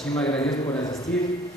Muchísimas gracias por asistir.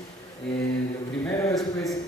Lo primero es pues,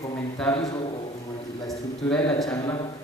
comentarles como la estructura de la charla.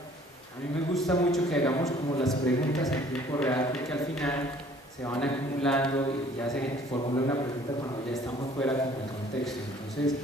A mí me gusta mucho que hagamos como las preguntas en tiempo real, porque al final se van acumulando y ya se formula una pregunta cuando ya estamos fuera como el contexto. Entonces,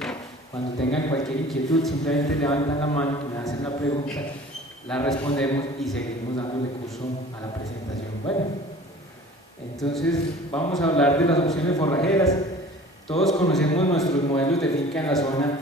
cuando tengan cualquier inquietud, simplemente levantan la mano, me hacen la pregunta, la respondemos y seguimos dándole curso a la presentación. Bueno, entonces vamos a hablar de las opciones forrajeras. Todos conocemos nuestros modelos de finca en la zona,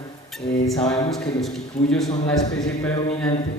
sabemos que los quicuyos son la especie predominante.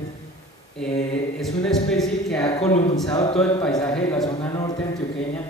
Es una especie que ha colonizado todo el paisaje de la zona norte antioqueña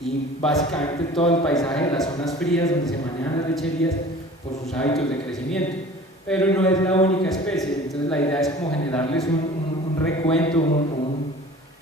y básicamente todo el paisaje de las zonas frías donde se manejan las lecherías por sus hábitos de crecimiento, pero no es la única especie. Entonces la idea es como generarles un recuento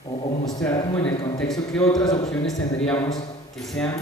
o mostrar como en el contexto qué otras opciones tendríamos que sean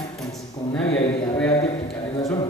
con una viabilidad real de aplicar en la zona.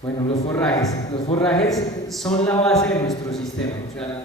Bueno, los forrajes son la base de nuestro sistema, o sea,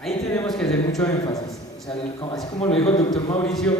ahí tenemos que hacer mucho énfasis. O sea, así como lo dijo el doctor Mauricio,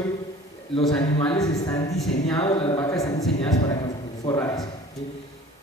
los animales están diseñados, las vacas están diseñadas para consumir forrajes, ¿sí?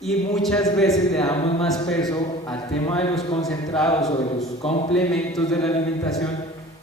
Y muchas veces le damos más peso al tema de los concentrados o de los complementos de la alimentación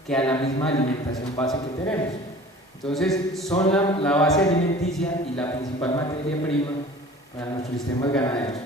que a la misma alimentación base que tenemos. Entonces son la base alimenticia y la principal materia prima para nuestros sistemas ganaderos.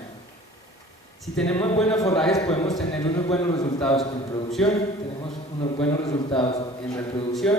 Si tenemos buenos forrajes podemos tener unos buenos resultados en producción, tenemos unos buenos resultados en reproducción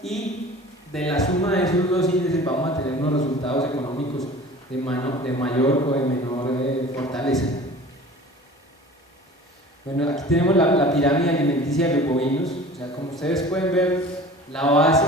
y de la suma de esos dos índices vamos a tener unos resultados económicos de mayor o de menor fortaleza. Bueno, aquí tenemos la pirámide alimenticia de los bovinos. O sea, como ustedes pueden ver, la base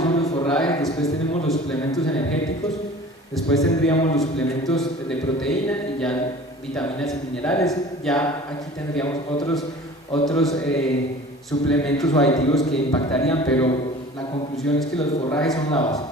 son los forrajes, después tenemos los suplementos energéticos, después tendríamos los suplementos de proteína y ya vitaminas y minerales. Ya aquí tendríamos otros suplementos o aditivos que impactarían, pero la conclusión es que los forrajes son la base.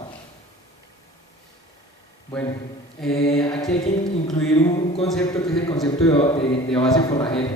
Bueno, aquí hay que incluir un concepto que es el concepto de base forrajera.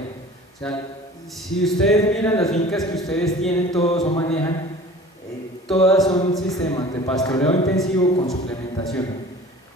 O sea, si ustedes miran las fincas que ustedes tienen todos o manejan, todas son sistemas de pastoreo intensivo con suplementación.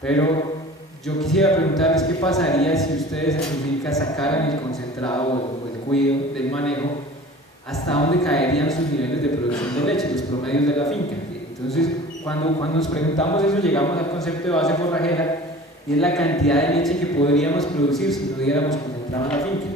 Pero yo quisiera preguntarles qué pasaría si ustedes en sus fincas sacaran el concentrado o el cuido del manejo, hasta dónde caerían sus niveles de producción de leche, los promedios de la finca. Entonces, cuando nos preguntamos eso, llegamos al concepto de base forrajera y es la cantidad de leche que podríamos producir si no diéramos concentrado en la finca.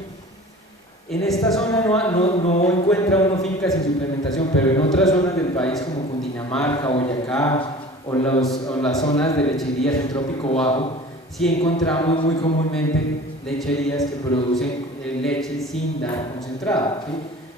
En esta zona no encuentra uno fincas sin suplementación, pero en otras zonas del país como Cundinamarca, Boyacá o las zonas de lecherías en trópico bajo, sí encontramos muy comúnmente lecherías que producen leche sin dar concentrado, ¿sí?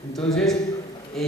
Entonces,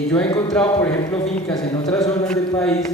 yo he encontrado, por ejemplo, fincas en otras zonas del país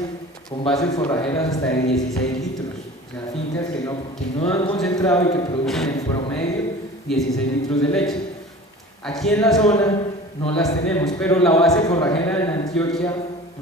con bases forrajeras hasta de 16 litros, o sea, fincas que no dan concentrado y que producen en promedio 16 litros de leche. Aquí en la zona no las tenemos, pero la base forrajera en Antioquia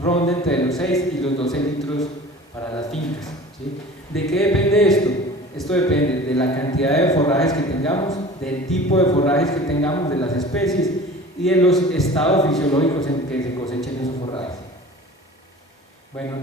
ronda entre los 6 y los 12 litros para las fincas, ¿sí? ¿De qué depende esto? Esto depende de la cantidad de forrajes que tengamos, del tipo de forrajes que tengamos, de las especies y de los estados fisiológicos en que se cosechen esos forrajes. Bueno,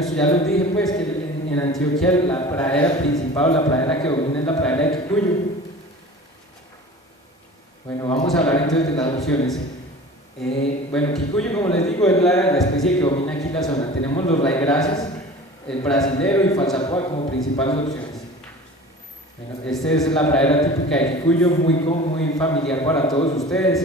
esto ya lo dije, pues, que en Antioquia la pradera principal o la pradera que domina es la pradera de Quicuyo. Bueno, vamos a hablar entonces de las opciones. Quicuyo, como les digo, es la especie que domina aquí la zona. Tenemos los raigrases, el brasilero y falsapoa como principales opciones. Bueno, esta es la pradera típica de Quicuyo, muy familiar para todos ustedes.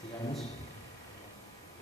Sigamos.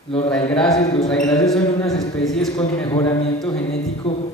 Los raigrases son unas especies con mejoramiento genético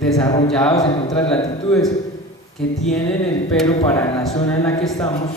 desarrollados en otras latitudes que tienen el pelo para la zona en la que estamos,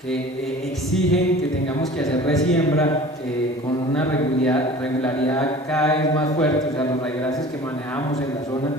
que exigen que tengamos que hacer resiembra con una regularidad cada vez más fuerte. O sea, los raigrases que manejamos en la zona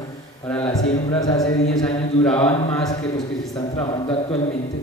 para las siembras hace 10 años duraban más que los que se están trabajando actualmente.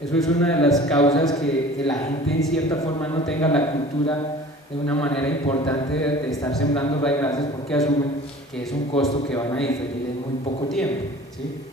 Eso es una de las causas que la gente en cierta forma no tenga la cultura de una manera importante de estar sembrando raigrases, porque asumen que es un costo que van a diferir en muy poco tiempo, ¿sí?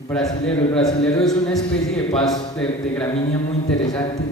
El brasilero es una especie de gramínea muy interesante.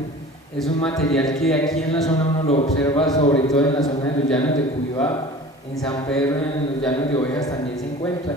Es un material que aquí en la zona uno lo observa, sobre todo en la zona de los llanos de Cuiabá, en San Pedro, en los llanos de Ovejas también se encuentra.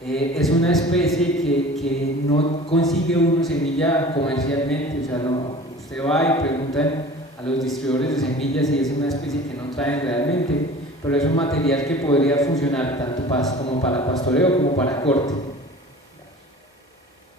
Es una especie que no consigue uno semilla comercialmente, o sea, no, usted va y preguntan a los distribuidores de semillas y es una especie que no traen realmente, pero es un material que podría funcionar tanto como para pastoreo como para corte.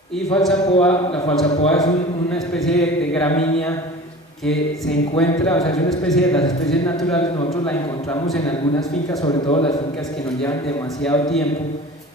Y falsapoa, la falsapoa es una especie de gramínea que se encuentra, o sea, es una especie de las especies naturales, nosotros la encontramos en algunas fincas, sobre todo las fincas que nos llevan demasiado tiempo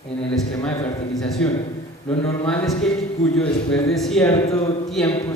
en el esquema de fertilización. Lo normal es que el quicuyo, después de cierto tiempo,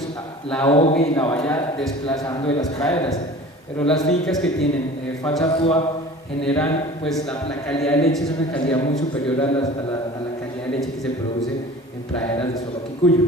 la ahogue y la vaya desplazando de las praderas, pero las fincas que tienen falsapoa generan, pues la calidad de leche es una calidad muy superior a la calidad de leche que se produce en praderas de solo quicuyo.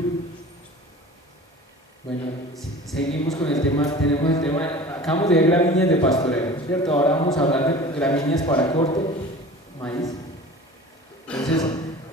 Bueno, seguimos con el tema, acabamos de ver gramíneas de pastoreo, ¿cierto? Ahora vamos a hablar de gramíneas para corte, maíz. Entonces,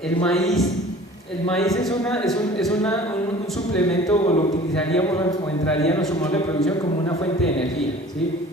el maíz es un suplemento, o lo utilizaríamos o entraría en nuestro modo de producción como una fuente de energía, ¿sí?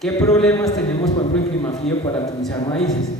¿Qué problemas tenemos, por ejemplo, en Climafío para utilizar maíces?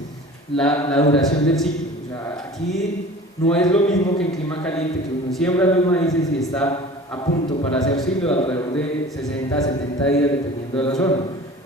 La duración del ciclo. O sea, aquí no es lo mismo que en clima caliente, que uno siembra los maíces y está a punto para hacer ciclo de alrededor de 60 a 70 días, dependiendo de la zona.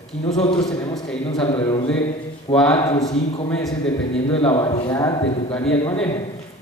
Aquí nosotros tenemos que irnos alrededor de 4 o 5 meses, dependiendo de la variedad, del lugar y el manejo.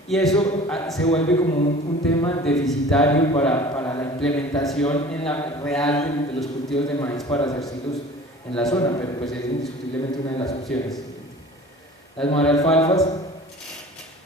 Y eso se vuelve como un tema deficitario para la implementación real de los cultivos de maíz para hacer ciclos en la zona, pero pues es indiscutiblemente una de las opciones. Las maralfalfas.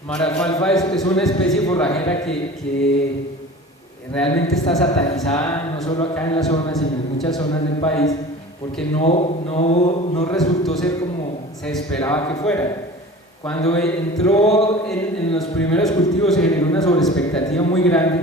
Maralfalfa es una especie forrajera que realmente está satanizada, no solo acá en la zona, sino en muchas zonas del país, porque no resultó ser como se esperaba que fuera. Cuando entró en los primeros cultivos se generó una sobreexpectativa muy grande,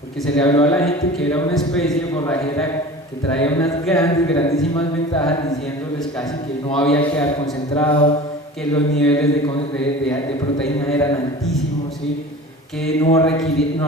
porque se le habló a la gente que era una especie forrajera que traía unas grandísimas ventajas, diciéndoles casi que no había que dar concentrado, que los niveles de proteína eran altísimos, ¿sí? Que no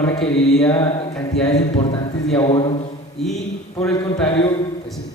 requeriría cantidades importantes de abono, y por el contrario, pues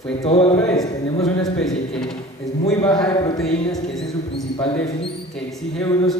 fue todo al revés. Tenemos una especie que es muy baja de proteínas, que ese es su principal déficit, que exige unas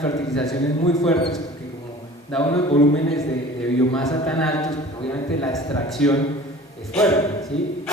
fertilizaciones muy fuertes, porque como da unos volúmenes de biomasa tan altos, obviamente la extracción es fuerte, ¿sí?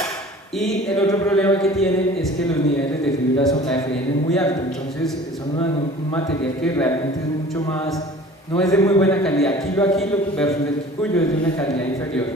Y el otro problema que tienen es que los niveles de fibra son la FN es muy alto, entonces son un material que realmente es mucho más, no es de muy buena calidad, kilo a kilo, versus el quicuyo es de una calidad inferior.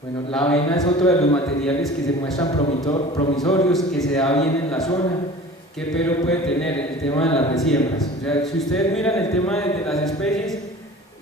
Bueno, la avena es otro de los materiales que se muestran promisorios, que se da bien en la zona, que pero puede tener el tema de las resiembras. O sea, si ustedes miran el tema de las especies,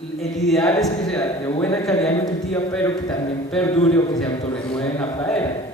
el ideal es que sea de buena calidad nutritiva, pero que también perdure o que se autorrenueve en la pradera.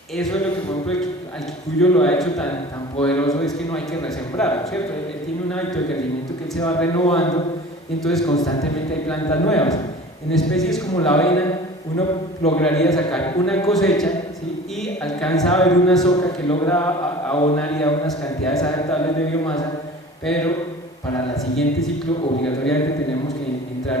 Eso es lo que, por ejemplo, al quicuyo lo ha hecho tan poderoso, es que no hay que resembrar, ¿cierto? Él tiene un hábito de crecimiento que él se va renovando, y entonces constantemente hay plantas nuevas. En especies como la avena, uno lograría sacar una cosecha, ¿sí? Y alcanza a ver una soca que logra abonar y dar unas cantidades aceptables de biomasa, pero para el siguiente ciclo obligatoriamente tenemos que entrar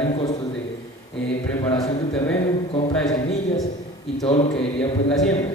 en costos de preparación de terreno, compra de semillas y todo lo que diría pues la siembra.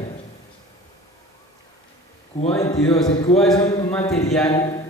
Cuba 22. El Cuba es un material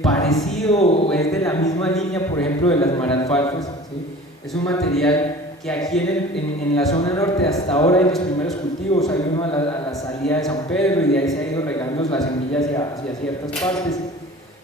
parecido, o es de la misma línea, por ejemplo, de las maralfalfas, ¿sí? Es un material que aquí en la zona norte hasta ahora hay los primeros cultivos, hay uno a la salida de San Pedro, y de ahí se ha ido regando las semillas hacia ciertas partes.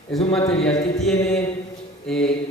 Es un material que tiene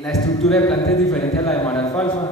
la estructura de planta es diferente a la de maralfalfa.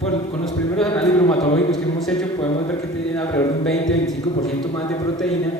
Con los primeros análisis bromatológicos que hemos hecho podemos ver que tiene alrededor de un 20-25% más de proteína,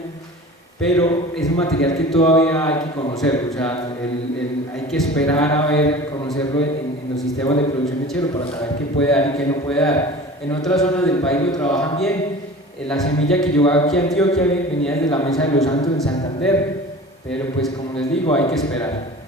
pero es un material que todavía hay que conocer, o sea, hay que esperar a conocerlo en los sistemas de producción lechero para saber qué puede dar y qué no puede dar. En otras zonas del país lo trabajan bien. La semilla que yo aquí a Antioquia venía desde la Mesa de los Santos en Santander, pero pues como les digo, hay que esperar.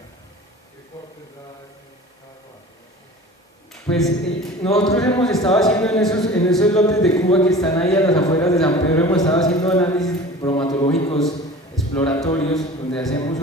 Pues nosotros hemos estado haciendo en esos lotes de Cuba que están ahí a las afueras de San Pedro, hemos estado haciendo análisis bromatológicos exploratorios, donde hacemos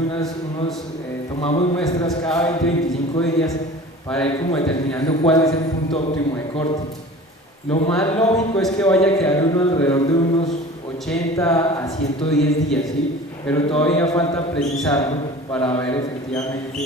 tomamos muestras cada 20-25 días para ir como determinando cuál es el punto óptimo de corte. Lo más lógico es que vaya a quedar uno alrededor de unos 80 a 110 días, ¿sí? Pero todavía falta precisarlo para ver efectivamente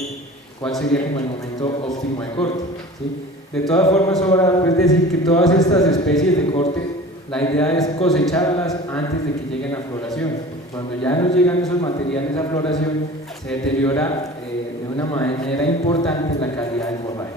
cuál sería como el momento óptimo de corte, ¿sí? De todas formas, sobra pues decir que todas estas especies de corte, la idea es cosecharlas antes de que lleguen a floración. Cuando ya no llegan esos materiales a floración, se deteriora de una manera importante la calidad del forraje.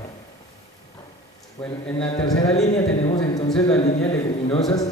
Bueno, en la tercera línea tenemos entonces la línea de leguminosas.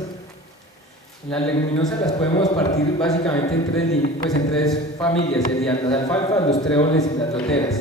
Las leguminosas las podemos partir básicamente en tres familias, serían las alfalfas, los tréboles y las loteras.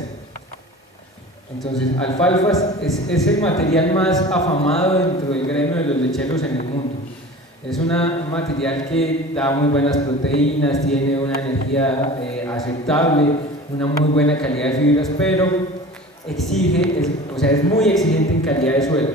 Entonces, alfalfas es el material más afamado dentro del gremio de los lecheros en el mundo. Es un material que da muy buenas proteínas, tiene una energía aceptable, una muy buena calidad de fibras, pero es muy exigente en calidad de suelo.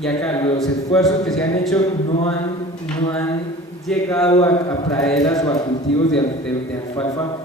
Y acá los esfuerzos que se han hecho no han llegado a praderas o a cultivos de alfalfa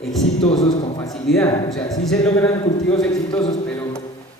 exitosos con facilidad. O sea, sí se logran cultivos exitosos,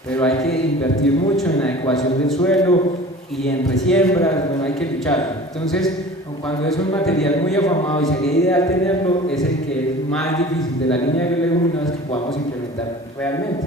pero hay que invertir mucho en adecuación del suelo y en resiembras, bueno, hay que luchar. Entonces, cuando es un material muy afamado y sería ideal tenerlo, es el que es más difícil de la línea de leguminosas que podamos implementar realmente.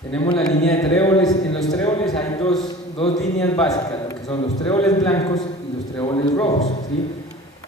Tenemos la línea de tréboles. En los tréboles hay dos líneas básicas, lo que son los tréboles blancos y los tréboles rojos, ¿sí?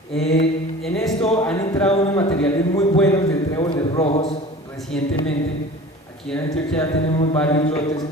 En esto han entrado unos materiales muy buenos de tréboles rojos recientemente. Aquí en Antioquia ya tenemos varios lotes.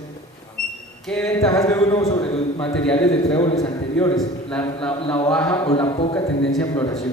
¿Qué ventajas ve uno sobre los materiales de tréboles anteriores? La baja o la poca tendencia a floración.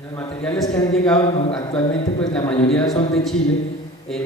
Los materiales que han llegado actualmente, pues la mayoría son de Chile.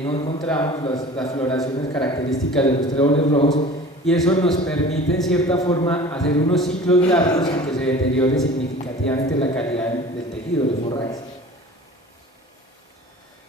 No encontramos las floraciones características de los tréboles rojos, y eso nos permite en cierta forma hacer unos ciclos largos en que se deteriore significativamente la calidad del tejido, los forrajes.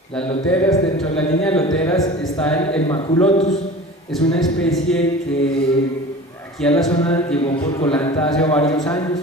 Las loteras, dentro de la línea de loteras está el Maculotus. Es una especie que aquí a la zona llegó por Colanta hace varios años.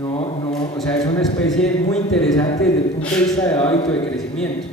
O sea, es una especie muy interesante desde el punto de vista de hábito de crecimiento,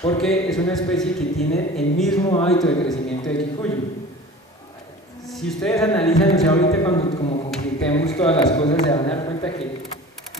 porque es una especie que tiene el mismo hábito de crecimiento de Kikuyu. Si ustedes analizan, o sea, ahorita cuando como completemos todas las cosas, se van a dar cuenta que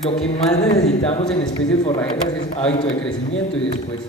lo que más necesitamos en especies forrajeras es hábito de crecimiento y después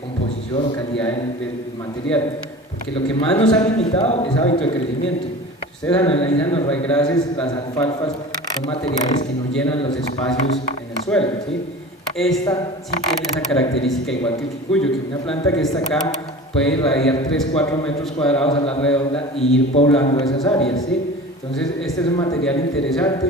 composición o calidad del material, porque lo que más nos ha limitado es hábito de crecimiento. Si ustedes analizan los raigrases, las alfalfas son materiales que no llenan los espacios en el suelo, ¿sí? Esta sí tiene esa característica, igual que el Kikuyu, que una planta que está acá puede irradiar 3-4 metros cuadrados a la redonda y ir poblando esas áreas, ¿sí? Entonces este es un material interesante,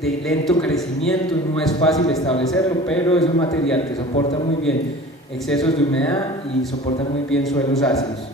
de lento crecimiento, no es fácil establecerlo, pero es un material que soporta muy bien excesos de humedad y soporta muy bien suelos ácidos.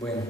Bueno,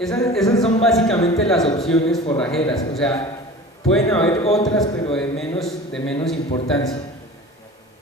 esas son básicamente las opciones forrajeras, o sea, pueden haber otras, pero de menos importancia.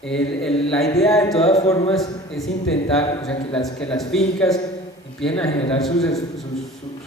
La idea de todas formas es intentar, o sea, que las fincas empiecen a generar su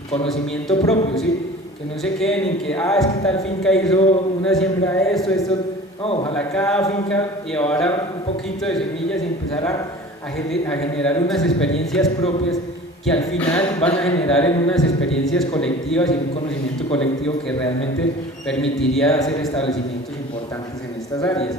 conocimiento propio, ¿sí? Que no se queden en que, es que tal finca hizo una siembra de esto, no, ojalá cada finca llevara un poquito de semillas y empezara a generar unas experiencias propias que al final van a generar en unas experiencias colectivas y un conocimiento colectivo que realmente permitiría hacer establecimientos importantes en estas áreas.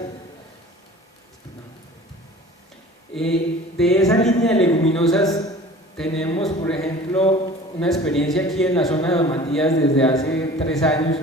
De esa línea de leguminosas tenemos, por ejemplo, una experiencia aquí en la zona de Don Matías desde hace 3 años,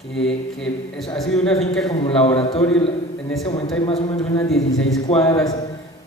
que ha sido una finca como laboratorio. En ese momento hay más o menos unas 16 cuadras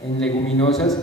en leguminosas.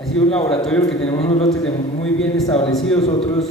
Ha sido un laboratorio porque tenemos unos lotes muy bien establecidos, otros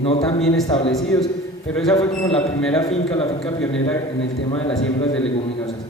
no tan bien establecidos, pero esa fue como la primera finca, la finca pionera en el tema de las siembras de leguminosas.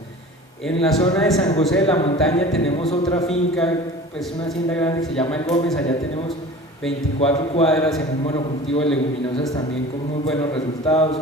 En la zona de San José de la Montaña tenemos otra finca, pues una hacienda grande que se llama El Gómez. Allá tenemos 24 cuadras en un monocultivo de leguminosas también con muy buenos resultados.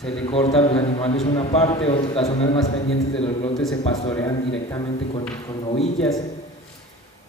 Se le corta a los animales una parte, las zonas más pendientes de los lotes se pastorean directamente con novillas.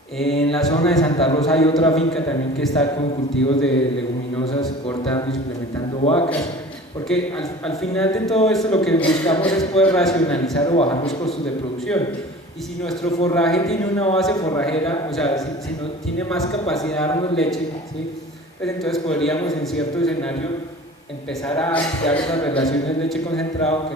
En la zona de Santa Rosa hay otra finca también que está con cultivos de leguminosas, cortando y suplementando vacas, porque al final de todo esto lo que buscamos es poder racionalizar o bajar los costos de producción. Y si nuestro forraje tiene una base forrajera, o sea, si no tiene más capacidad de darnos leche, ¿sí? pues entonces podríamos en cierto escenario empezar a ampliar esas relaciones leche concentrado que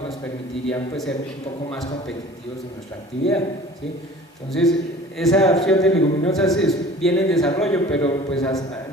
nos permitirían pues ser un poco más competitivos en nuestra actividad, ¿sí? Entonces esa opción de leguminosas viene en desarrollo, pero pues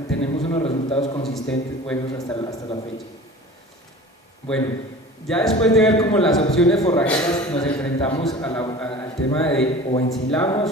tenemos unos resultados consistentes buenos hasta la fecha. Bueno, ya después de ver como las opciones forrajeras nos enfrentamos al tema de o ensilamos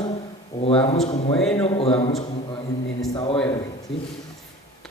o damos como heno o damos como en estado verde, ¿sí?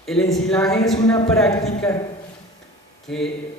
El ensilaje es una práctica que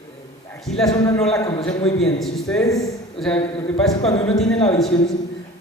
aquí la zona no la conoce muy bien. Si ustedes, o sea, lo que pasa es que cuando uno tiene la visión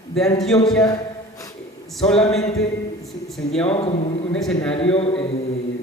de Antioquia, solamente se lleva como un escenario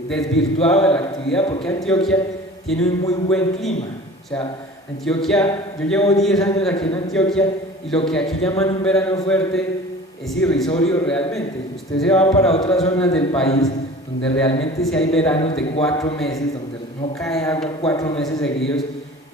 desvirtuado de la actividad, porque Antioquia tiene un muy buen clima. O sea, Antioquia, yo llevo 10 años aquí en Antioquia y lo que aquí llaman un verano fuerte es irrisorio realmente. Usted se va para otras zonas del país donde realmente sí hay veranos de 4 meses, donde no cae agua 4 meses seguidos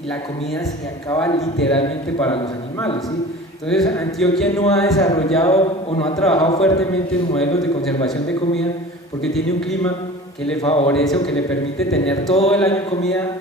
y la comida se acaba literalmente para los animales, ¿sí? Entonces Antioquia no ha desarrollado o no ha trabajado fuertemente en modelos de conservación de comida porque tiene un clima que le favorece o que le permite tener todo el año comida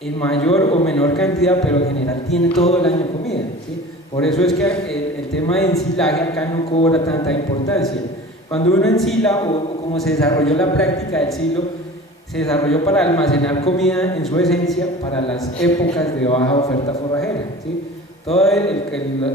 en mayor o menor cantidad, pero en general tiene todo el año comida, ¿sí? Por eso es que el tema de ensilaje acá no cobra tanta importancia. Cuando uno ensila, o como se desarrolló la práctica del silo, se desarrolló para almacenar comida en su esencia para las épocas de baja oferta forrajera, ¿sí? Toda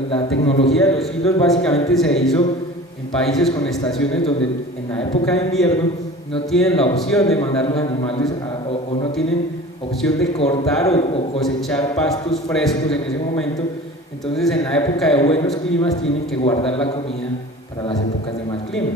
la tecnología de los silos básicamente se hizo en países con estaciones donde en la época de invierno no tienen la opción de mandar los animales o no tienen opción de cortar o cosechar pastos frescos en ese momento. Entonces en la época de buenos climas tienen que guardar la comida para las épocas de mal clima.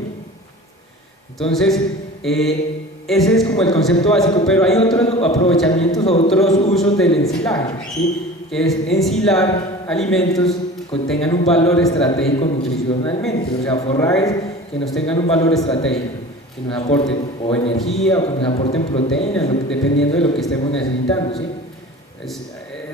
Entonces ese es como el concepto básico, pero hay otros aprovechamientos o otros usos del ensilaje, ¿sí? Que es ensilar alimentos que tengan un valor estratégico nutricionalmente, o sea, forrajes que nos tengan un valor estratégico, que nos aporten o energía o que nos aporten proteínas, dependiendo de lo que estemos necesitando, ¿sí?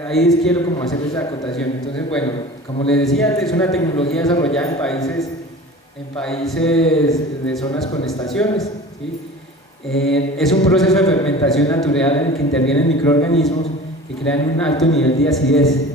Ahí quiero como hacer esa acotación. Entonces, bueno, como les decía, es una tecnología desarrollada en países de zonas con estaciones, ¿sí? Es un proceso de fermentación natural en el que intervienen microorganismos que crean un alto nivel de acidez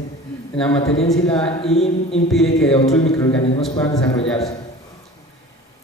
en la materia ensilada y impide que otros microorganismos puedan desarrollarse.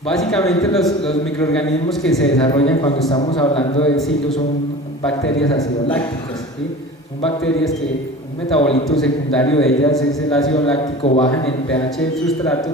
Básicamente los microorganismos que se desarrollan cuando estamos hablando de silos son bacterias acidolácticas, ¿sí? Son bacterias que un metabolito secundario de ellas es el ácido láctico, bajan el pH del sustrato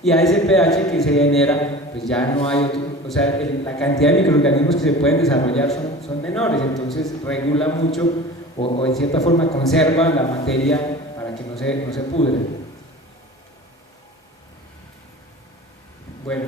y a ese pH que se genera pues ya no hay otro, o sea, la cantidad de microorganismos que se pueden desarrollar son menores, entonces regula mucho o en cierta forma conserva la materia para que no se pudra. Bueno,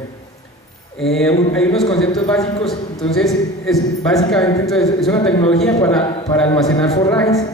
hay unos conceptos básicos. Entonces básicamente es una tecnología para almacenar forrajes.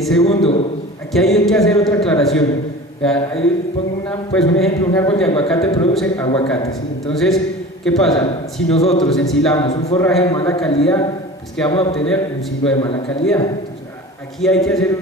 Segundo, aquí hay que hacer otra aclaración. Ahí pongo un ejemplo: un árbol de aguacate produce aguacate, ¿sí? Entonces, ¿qué pasa? Si nosotros ensilamos un forraje de mala calidad, pues ¿qué vamos a obtener? Un silo de mala calidad. Entonces, aquí hay que hacer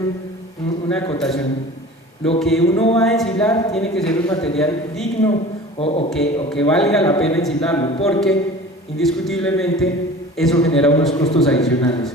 una acotación. Lo que uno va a ensilar tiene que ser un material digno o que valga la pena ensilarlo, porque indiscutiblemente eso genera unos costos adicionales.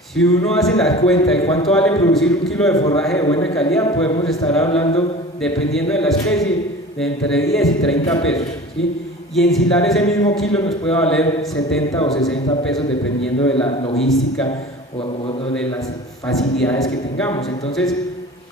Si uno hace la cuenta de cuánto vale producir un kilo de forraje de buena calidad, podemos estar hablando, dependiendo de la especie, de entre 10 y 30 pesos, ¿sí? Y ensilar ese mismo kilo nos puede valer 70 o 60 pesos dependiendo de la logística o de las facilidades que tengamos. Entonces,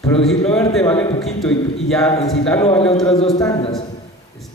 producirlo verde vale poquito y ya ensilarlo vale otras 2 tandas.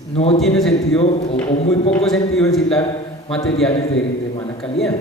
No tiene sentido o muy poco sentido ensilar materiales de mala calidad.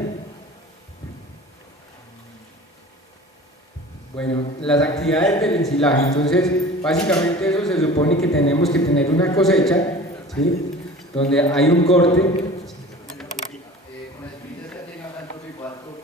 Bueno, las actividades del ensilaje. Entonces, básicamente eso se supone que tenemos que tener una cosecha, ¿sí? Donde hay un corte. Con las experiencias que tienen acá en Tropicuatro,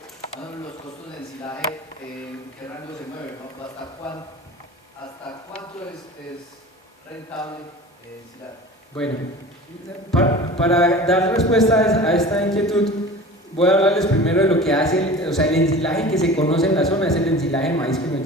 los costos de ensilaje, ¿qué rango se mueve? ¿No? ¿Hasta cuánto es rentable ensilar? Bueno, para dar respuesta a esta inquietud, voy a hablarles primero de lo que hace, o sea, el ensilaje que se conoce en la zona es el ensilaje de maíz que nos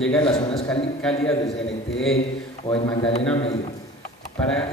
llega de las zonas cálidas de Cereté o de Magdalena Medio.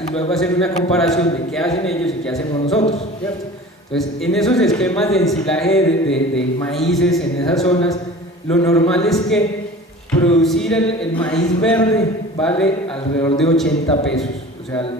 Y luego hacer una comparación de qué hacen ellos y qué hacemos nosotros, ¿cierto? Entonces, en esos esquemas de ensilaje de maíces en esas zonas, lo normal es que producir el maíz verde vale alrededor de 80 pesos, o sea,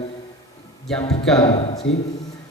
ya picado, ¿sí?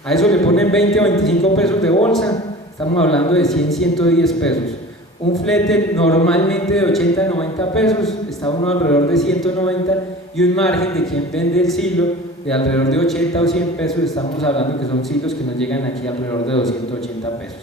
A eso le ponen 20 o 25 pesos de bolsa, estamos hablando de 100, 110 pesos. Un flete normalmente de 80 a 90 pesos, está uno alrededor de 190, y un margen de quien vende el silo de alrededor de 80 o 100 pesos, estamos hablando que son silos que nos llegan aquí alrededor de 280 pesos.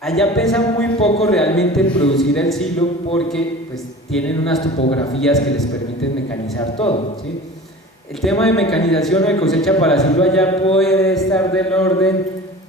Allá pesa muy poco realmente el producir el silo porque pues, tienen unas topografías que les permiten mecanizar todo, ¿sí? El tema de mecanización o de cosecha para silo allá puede estar del orden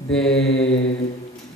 de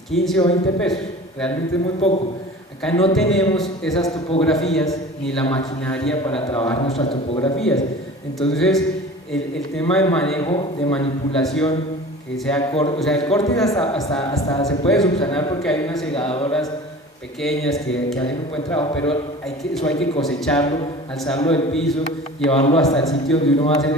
15 o 20 pesos, realmente es muy poco. Acá no tenemos esas topografías ni la maquinaria para trabajar nuestras topografías. Entonces, el tema de manejo, de manipulación, que sea corto, o sea, el corte hasta se puede subsanar porque hay unas segadoras pequeñas que hacen un buen trabajo, pero eso hay que cosecharlo, alzarlo del piso, llevarlo hasta el sitio donde uno va a hacer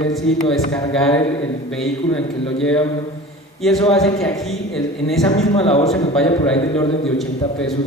el silo, descargar el vehículo en el que lo lleva uno, y eso hace que aquí, en esa misma labor, se nos vaya por ahí del orden de 80 pesos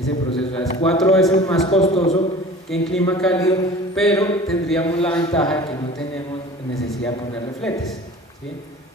ese proceso. O sea, es 4 veces más costoso que en clima cálido, pero tendríamos la ventaja de que no tenemos necesidad de ponerle fletes, ¿sí?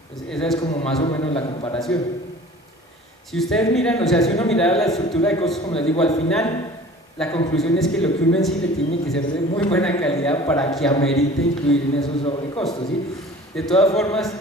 Pues esa es como más o menos la comparación. Si ustedes miran, o sea, si uno mirara la estructura de costos, como les digo, al final la conclusión es que lo que uno en sí le tiene que ser de muy buena calidad para que amerite incluir en esos sobrecostos, ¿sí? De todas formas,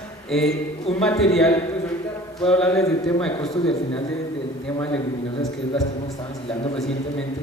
un material, pues ahorita puedo hablarles del tema de costos y al final del tema de leguminosas, que es las que hemos estado ensilando recientemente,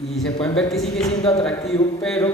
y se pueden ver que sigue siendo atractivo, pero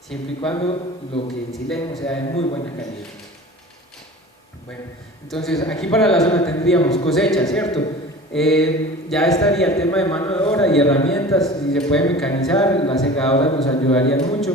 siempre y cuando lo que ensilemos sea de muy buena calidad. Bueno, entonces aquí para la zona tendríamos cosecha, ¿cierto? Ya estaría el tema de mano de obra y herramientas, si se puede mecanizar, las segadoras nos ayudarían mucho,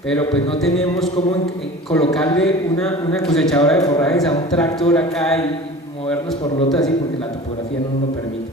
pero pues no tenemos cómo colocarle una cosechadora de forrajes a un tractor acá y movernos por lotes así porque la topografía no nos lo permite.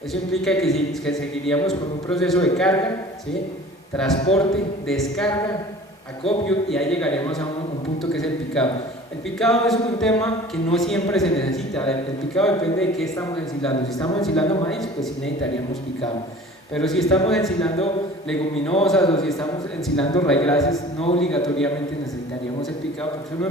Eso implica que seguiríamos con un proceso de carga, ¿sí? Transporte, descarga, acopio, y ahí llegaremos a un punto que es el picado. El picado es un tema que no siempre se necesita. El picado depende de qué estamos ensilando. Si estamos ensilando maíz, pues sí necesitaríamos picado. Pero si estamos ensilando leguminosas o si estamos ensilando raíces, no obligatoriamente necesitaríamos el picado porque son unos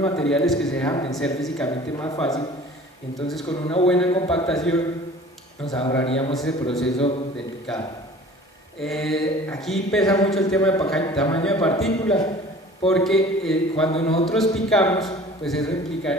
materiales que se dejan vencer físicamente más fácil. Entonces, con una buena compactación nos ahorraríamos ese proceso de picado. Aquí pesa mucho el tema de tamaño de partícula, porque cuando nosotros picamos, pues eso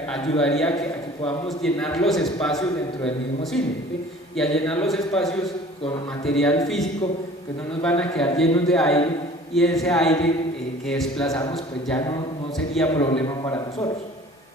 ayudaría a que podamos llenar los espacios dentro del mismo silo, ¿sí? Y al llenar los espacios con material físico, pues no nos van a quedar llenos de aire, y ese aire que desplazamos pues ya no sería problema para nosotros.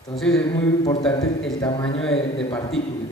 Entonces es muy importante el tamaño de partícula.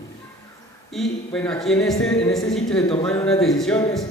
Y bueno, aquí en este sitio se toman unas decisiones.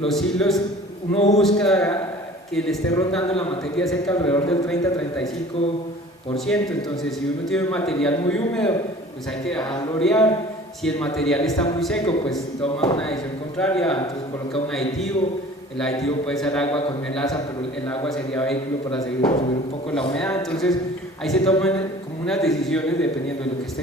Los silos, uno busca que le esté rondando la materia seca alrededor del 30-35%. Entonces, si uno tiene un material muy húmedo, pues hay que dejarlo orear. Si el material está muy seco, pues toma una decisión contraria, entonces coloca un aditivo. El aditivo puede ser agua con melaza, pero el agua sería vehículo para subir un poco la humedad. Entonces, ahí se toman como unas decisiones dependiendo de lo que esté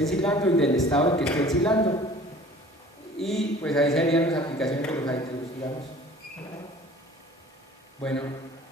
ensilando y del estado en que esté ensilando. Y pues ahí se harían las aplicaciones de los aditivos, digamos. Bueno,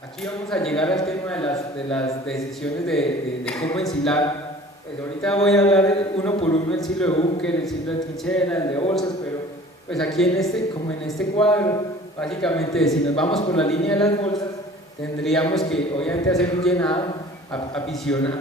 aquí vamos a llegar al tema de las decisiones de cómo ensilar. Pues ahorita voy a hablar uno por uno el silo de búnker, el silo de trinchera, el de bolsas, pero pues aquí como en este cuadro, básicamente si nos vamos por la línea de las bolsas, tendríamos que obviamente hacer un llenado,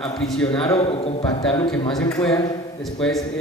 aprisionar o compactar lo que más se pueda. Después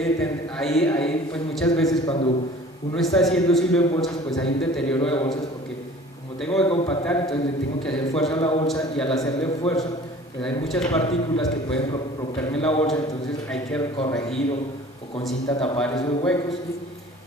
ahí pues muchas veces cuando uno está haciendo silo en bolsas, pues hay un deterioro de bolsas porque como tengo que compactar, entonces le tengo que hacer fuerza a la bolsa, y al hacerle fuerza pues hay muchas partículas que pueden romperme la bolsa, entonces hay que corregir o con cinta tapar esos huecos, ¿sí?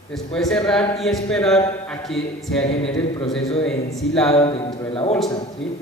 Después cerrar y esperar a que se genere el proceso de ensilado dentro de la bolsa, ¿sí?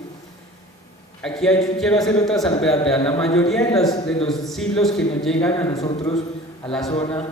Aquí quiero hacer otra salvedad. Vean, la mayoría de los silos que nos llegan a nosotros a la zona,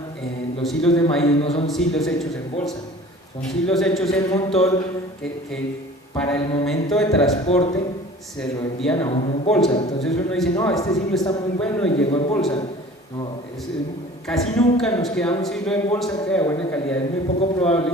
los silos de maíz no son silos hechos en bolsa, son silos hechos en montón que para el momento de transporte se lo envían a uno en bolsa. Entonces uno dice, no, este silo está muy bueno y llegó en bolsa. No, casi nunca nos queda un silo en bolsa que de buena calidad, es muy poco probable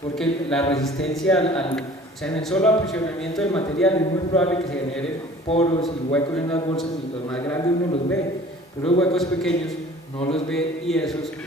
porque la resistencia o sea, en el solo aprisionamiento del material es muy probable que se generen poros y huecos en las bolsas, y los más grandes uno los ve, pero los huecos pequeños no los ve, y esos pues,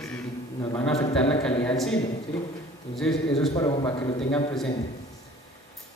nos van a afectar la calidad del silo, ¿sí? Entonces eso es para que lo tengan presente.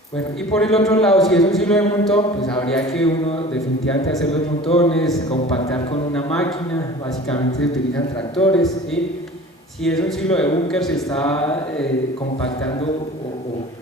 Bueno, y por el otro lado, si es un silo de montón, pues habría que uno definitivamente hacer los montones, compactar con una máquina, básicamente se utilizan tractores, ¿sí? Si es un silo de búnker, se está compactando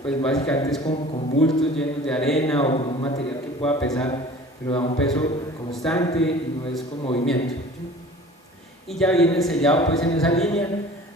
pues básicamente es con bultos llenos de arena o con un material que pueda pesar, pero da un peso constante y no es con movimiento, ¿sí? Y ya viene el sellado pues en esa línea.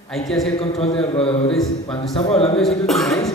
Hay que hacer control de roedores. Cuando estamos hablando de silos de maíz,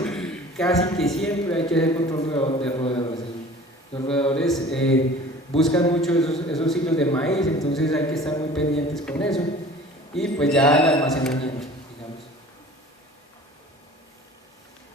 casi que siempre hay que hacer control de roedores. Los roedores buscan mucho esos hilos de maíz, entonces hay que estar muy pendientes con eso. Y pues ya el almacenamiento, digamos.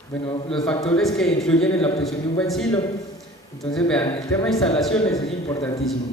Bueno, los factores que influyen en la obtención de un buen silo. Entonces vean, el tema de instalaciones es importantísimo.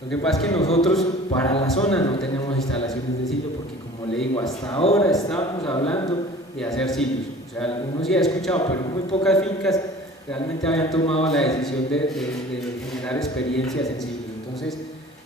Lo que pasa es que nosotros para la zona no tenemos instalaciones de silo, porque como le digo, hasta ahora estamos hablando de hacer silos. O sea, uno sí ha escuchado, pero muy pocas fincas realmente habían tomado la decisión de generar experiencias en silos. Entonces,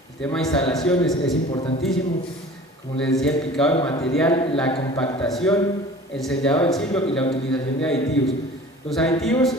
el tema de instalaciones es importantísimo. Como les decía, el picado del material, la compactación, el sellado del silo y la utilización de aditivos. Los aditivos,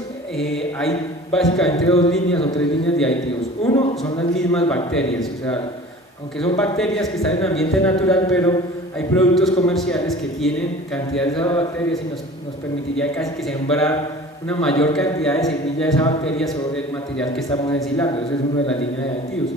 hay básicamente dos líneas o tres líneas de aditivos. Uno son las mismas bacterias, o sea, aunque son bacterias que están en ambiente natural, pero hay productos comerciales que tienen cantidades de esas bacterias y nos permitiría casi que sembrar una mayor cantidad de semillas de esas bacterias sobre el material que estamos ensilando. Esa es una de las líneas de aditivos.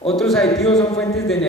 Otros aditivos son fuentes de energía,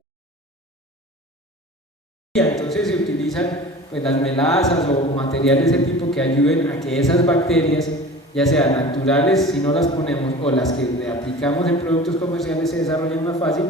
entonces se utilizan pues, las melasas o materiales de ese tipo que ayuden a que esas bacterias, ya sean naturales si no las ponemos o las que le aplicamos en productos comerciales, se desarrollen más fácil.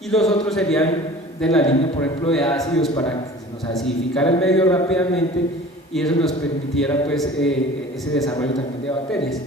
Y los otros serían de la línea, por ejemplo, de ácidos, para que se nos acidificara el medio rápidamente y eso nos permitiera pues, ese desarrollo también de bacterias.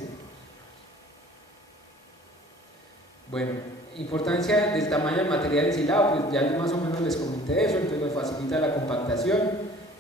Bueno, importancia del tamaño del material ensilado, pues ya más o menos les comenté eso. Entonces nos facilita la compactación,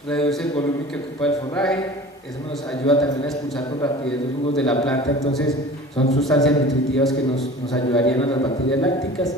reduce el volumen que ocupa el forraje, eso nos ayuda también a expulsar con rapidez los jugos de la planta, entonces son sustancias nutritivas que nos ayudarían a las bacterias lácticas.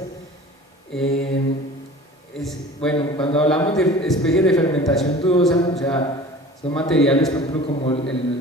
Bueno, cuando hablamos de especies de fermentación dudosa, o sea, son materiales, por ejemplo, como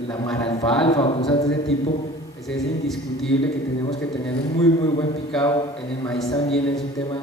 la maralfalfa o cosas de ese tipo, pues es indiscutible que tenemos que tener un muy buen picado. En el maíz también es un tema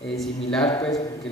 similar, pues, porque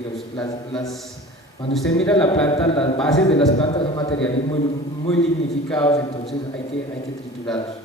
cuando usted mira la planta, las bases de las plantas son materiales muy lignificados, entonces hay que triturarlos.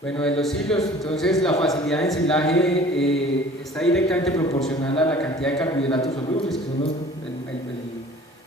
Bueno, de los silos, entonces la facilidad de ensilaje está directamente proporcional a la cantidad de carbohidratos solubles, que son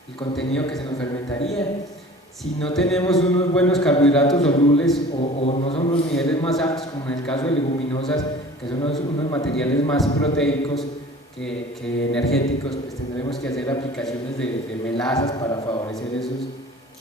el contenido que se nos fermentaría. Si no tenemos unos buenos carbohidratos solubles o no son los niveles más altos, como en el caso de leguminosas, que son unos materiales más proteicos que energéticos, pues tendremos que hacer aplicaciones de melasas para favorecer esos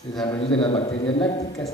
desarrollos de las bacterias lácticas.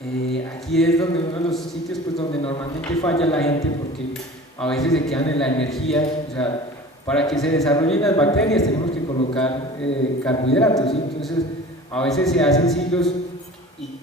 Aquí es donde uno de los sitios pues, donde normalmente falla la gente, porque a veces se quedan en la energía. O sea, para que se desarrollen las bacterias tenemos que colocar carbohidratos, ¿sí? Entonces a veces se hacen silos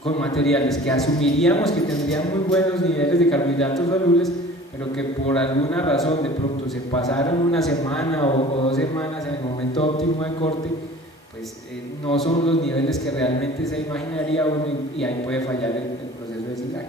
con materiales que asumiríamos que tendrían muy buenos niveles de carbohidratos solubles, pero que por alguna razón de pronto se pasaron una semana o 2 semanas en el momento óptimo de corte, pues no son los niveles que realmente se imaginaría uno, y ahí puede fallar el proceso de ensilaje.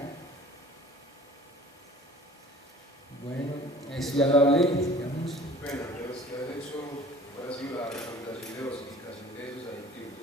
Bueno, eso ya lo hablé, digamos. Bueno, ¿qué has hecho? ¿Cuál ha sido la recomendación de dosificación de esos aditivos?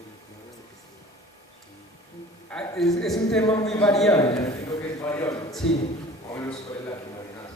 Es un tema muy variable. Creo que es variable. Sí. Más o menos, ¿cuál es la que imaginas?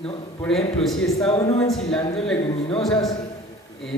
No, por ejemplo, si está uno ensilando leguminosas,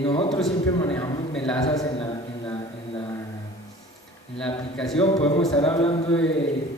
nosotros siempre manejamos melasas en la aplicación. Podemos estar hablando de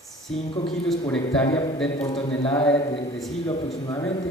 5 kilos por hectárea por tonelada de silo aproximadamente.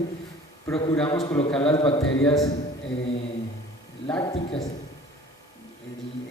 Procuramos colocar las bacterias lácticas.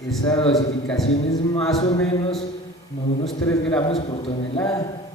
Esa dosificación es más o menos unos 3 gramos por tonelada.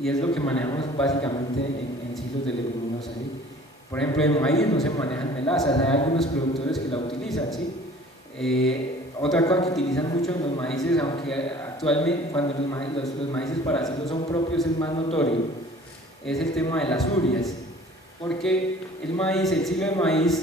y es lo que manejamos básicamente en silos de leguminosa, ¿sí? Por ejemplo, en maíz no se manejan melazas, hay algunos productores que la utilizan, ¿sí? Otra cosa que utilizan mucho en los maíces, aunque actualmente cuando los maíces para silos son propios es más notorio, es el tema de las urias, porque el maíz, el silo de maíz,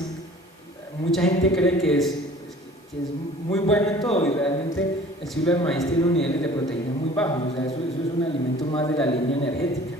mucha gente cree que es muy bueno en todo, y realmente el silo de maíz tiene unos niveles de proteína muy bajos, o sea, eso es un alimento más de la línea energética.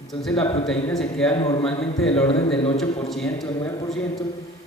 Entonces la proteína se queda normalmente del orden del 8%, del 9%,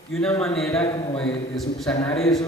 y una manera como de subsanar eso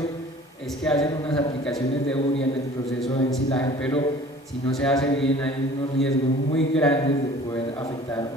es que hacen unas aplicaciones de urea en el proceso de ensilaje, pero si no se hace bien hay unos riesgos muy grandes de poder afectar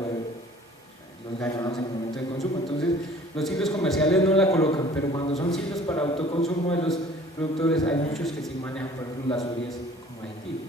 los ganados en el momento de consumo. Entonces los silos comerciales no la colocan, pero cuando son silos para autoconsumo de los productores hay muchos que sí manejan, por ejemplo, las urias como aditivo.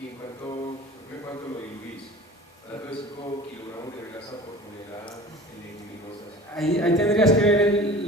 ¿Y en cuánto lo diluís? ¿Hablando de 5 kilogramos de grasa por tonelada en leguminosas? Ahí tendrías que ver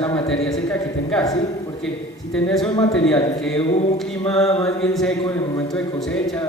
la materia seca que tengas, ¿sí? Porque si tenés un material que hubo un clima más bien seco en el momento de cosecha,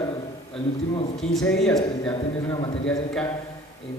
los últimos 15 días, pues ya tenés una materia seca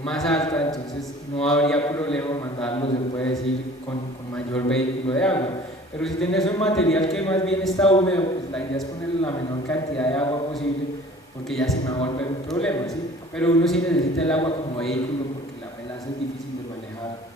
más alta, entonces no habría problema mandarlo, se puede decir, con mayor vehículo de agua. Pero si tenés un material que más bien está húmedo, pues la idea es ponerle la menor cantidad de agua posible, porque ya se me va a volver un problema, ¿sí? Pero uno sí necesita el agua como vehículo, porque la melaza es difícil de manejar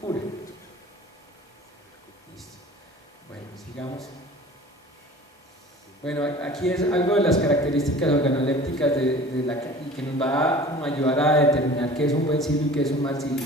pura. Listo. Bueno, sigamos. Bueno, aquí es algo de las características organolépticas que nos va a ayudar a determinar qué es un buen silo y qué es un mal silo.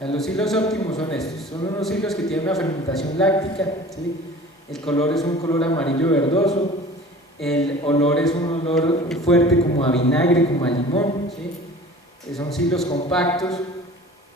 Los silos óptimos son estos, son unos silos que tienen una fermentación láctica, ¿sí? El color es un color amarillo verdoso, el olor es un olor fuerte como a vinagre, como a limón, ¿sí? Son silos compactos.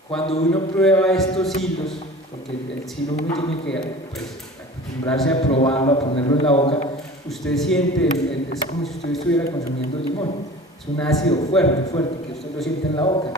Cuando uno prueba estos silos, porque el silo uno tiene que acostumbrarse a probarlo, a ponerlo en la boca, usted siente, es como si usted estuviera consumiendo limón, es un ácido fuerte, que usted lo siente en la boca.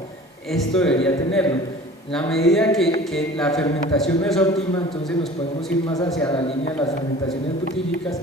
Esto debería tenerlo. En la medida que la fermentación no es óptima, entonces nos podemos ir más hacia la línea de las fermentaciones butílicas,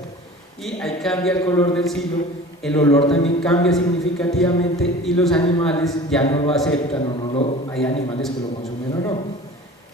y ahí cambia el color del silo, el olor también cambia significativamente, y los animales ya no lo aceptan hay animales que lo consumen o no.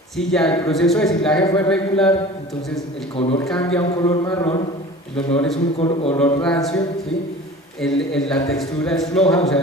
Si ya el proceso de silaje fue regular, entonces el color cambia a un color marrón, el olor es un olor rancio, ¿sí? La textura es floja, o sea,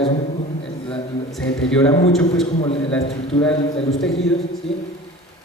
se deteriora mucho, pues, como la estructura de los tejidos, ¿sí?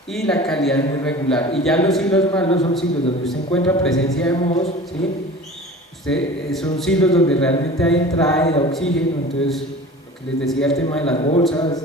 Y la calidad es muy regular. Y ya los silos malos son silos donde usted encuentra presencia de mohos, ¿sí? Son silos donde realmente hay entrada de oxígeno. Entonces, lo que les decía, el tema de las bolsas,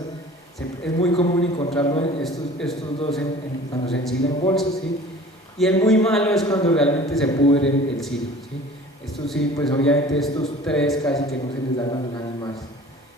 es muy común encontrarlo estos dos cuando se ensila en bolsas, ¿sí? Y el muy malo es cuando realmente se pudre el silo, ¿sí? Estos sí, pues obviamente estos tres casi que no se les dan a los animales.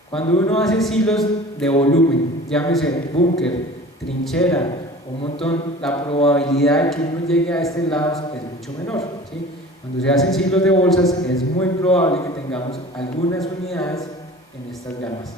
Cuando uno hace silos de volumen, llámese búnker, trinchera o un montón, la probabilidad de que uno llegue a este lado es mucho menor, ¿sí? Cuando se hacen silos de bolsas es muy probable que tengamos algunas unidades en estas gamas.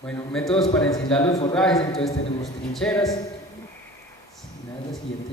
Bueno, métodos para ensilar los forrajes, entonces tenemos trincheras. La siguiente.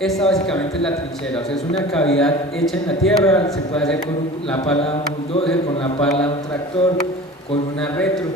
Esta básicamente es la trinchera, o sea, es una cavidad hecha en la tierra, se puede hacer con la pala un bulldozer, con la pala un tractor, con una retro.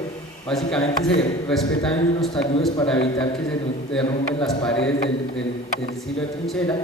Básicamente se respetan unos taludes para evitar que se nos derrumben las paredes del silo de trinchera,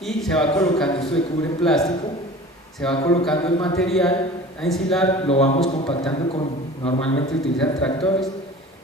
y se va colocando, esto se cubre en plástico, se va colocando el material a ensilar, lo vamos compactando normalmente utilizan tractores,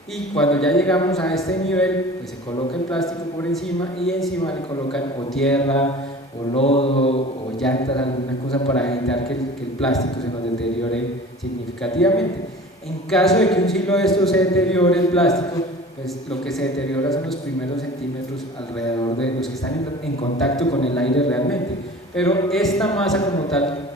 y cuando ya llegamos a este nivel, pues se coloca el plástico por encima, y encima le colocan o tierra, o lodo, o llantas, alguna cosa para evitar que el plástico se nos deteriore significativamente. En caso de que un silo de estos se deteriore el plástico, pues lo que se deteriora son los primeros centímetros alrededor de los que están en contacto con el aire realmente, pero esta masa como tal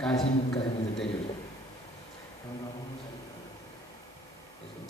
casi nunca se nos deteriora.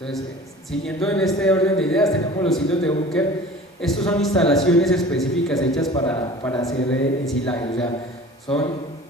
Entonces, siguiendo en este orden de ideas, tenemos los silos de búnker. Estos son instalaciones específicas hechas para hacer ensilaje, o sea,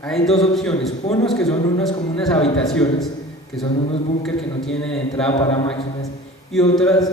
hay dos opciones, unos que son como unas habitaciones, que son unos búnker que no tienen entrada para máquinas, y otras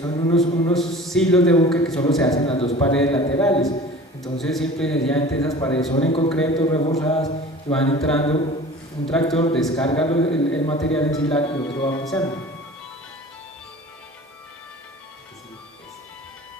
son unos silos de búnker que solo se hacen en las dos paredes laterales. Entonces, simple y sencillamente esas paredes son en concreto reforzadas, y van entrando, un tractor descarga el material en silaje y otro va pisando.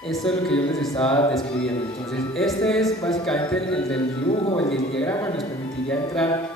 Esto es lo que yo les estaba describiendo. Entonces, este es básicamente el del dibujo, el del diagrama, nos permitiría entrar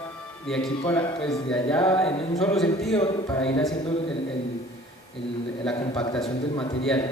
de aquí para, pues de allá en un solo sentido para ir haciendo la compactación del material.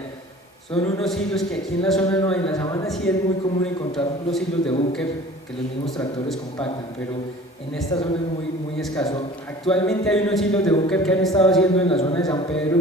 Son unos hilos que aquí en la zona no hay, en la sabana sí es muy común encontrar los hilos de búnker que los mismos tractores compactan, pero en esta zona es muy escaso. Actualmente hay unos hilos de búnker que han estado haciendo en la zona de San Pedro,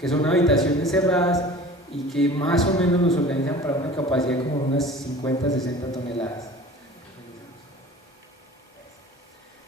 que son habitaciones cerradas y que más o menos los organizan para una capacidad como unas 50-60 toneladas.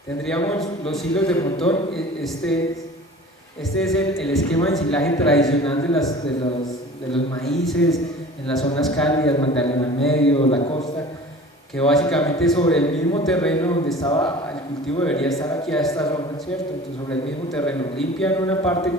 Tendríamos los hilos de montón. Este es el esquema de ensilaje tradicional de los maíces en las zonas cálidas, Magdalena al medio, la costa, que básicamente sobre el mismo terreno donde estaba el cultivo debería estar aquí a esta zona, ¿cierto? Entonces sobre el mismo terreno limpian una parte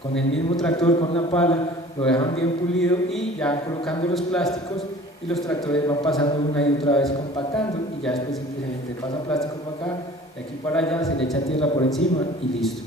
con el mismo tractor, con la pala, lo dejan bien pulido y ya van colocando los plásticos y los tractores van pasando una y otra vez compactando y ya después simplemente pasa plástico para acá, de aquí para allá, se le echa tierra por encima y listo.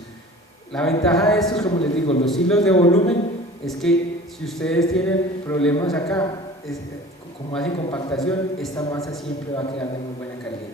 La ventaja de estos, como les digo, los hilos de volumen, es que si ustedes tienen problemas acá, como hacen compactación, esta masa siempre va a quedar de muy buena calidad.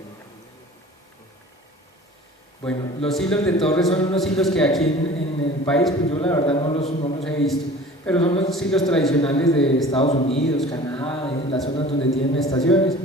Bueno, los hilos de torre son unos hilos que aquí en el país, pues yo la verdad no los he visto, pero son los hilos tradicionales de Estados Unidos, Canadá, en las zonas donde tienen estaciones.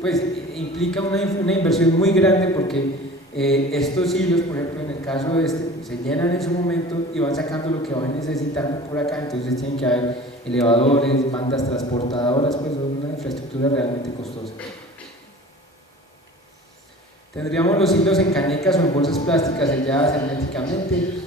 Pues implica una inversión muy grande porque estos hilos, por ejemplo en el caso de este, se llenan en su momento y van sacando lo que van necesitando por acá, entonces tienen que haber elevadores, bandas transportadoras, pues es una infraestructura realmente costosa. Tendríamos los hilos en canecas o en bolsas plásticas selladas herméticamente.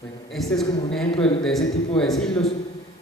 Bueno, este es como un ejemplo de ese tipo de hilos.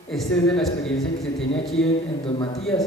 Este es de la experiencia que se tiene aquí en Don Matías.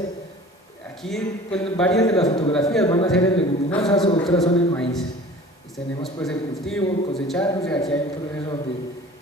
Aquí pues, varias de las fotografías van a ser en leguminosas, otras son en maíz. Pues, tenemos pues el cultivo, cosechándose, aquí hay un proceso donde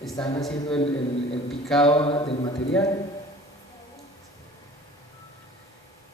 están haciendo el picado del material.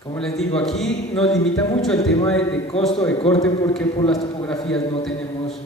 Como les digo, aquí nos limita mucho el tema de costo, de corte, porque por las topografías no tenemos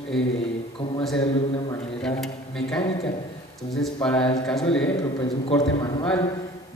cómo hacerlo de una manera mecánica. Entonces, para el caso del ejemplo, pues un corte manual,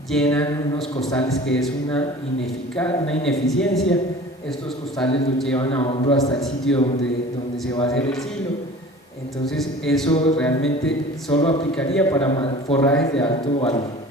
llenan unos costales que es una ineficiencia. Estos costales los llevan a hombro hasta el sitio donde se va a hacer el silo. Entonces, eso realmente solo aplicaría para forrajes de alto valor.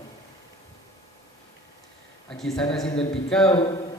Aquí están haciendo el picado.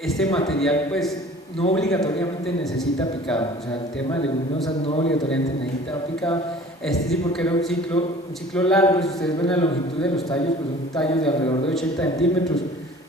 Este material pues no obligatoriamente necesita picado, o sea el tema de leguminosas no obligatoriamente necesita picado. Este sí, porque era un ciclo largo. Si ustedes ven la longitud de los tallos, pues son tallos de alrededor de 80 centímetros.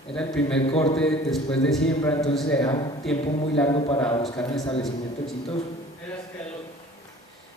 Era el primer corte después de siembra, entonces se deja un tiempo muy largo para buscar un establecimiento exitoso.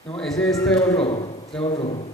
No, ese es trébol rojo.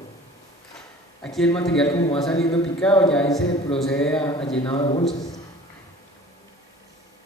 Aquí el material, como va saliendo picado, ya ahí se procede a llenado de bolsas.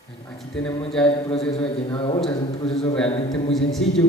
Bueno, aquí tenemos ya el proceso de llenado de bolsas, es un proceso realmente muy sencillo.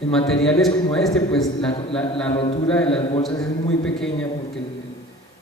En materiales como este, pues la rotura de las bolsas es muy pequeña porque,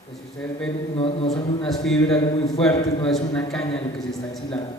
pues, si ustedes ven, no son unas fibras muy fuertes, no es una caña lo que se está ensilando.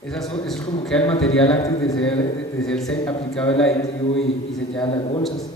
Eso es como queda el material antes de ser aplicado el aditivo y sellar las bolsas.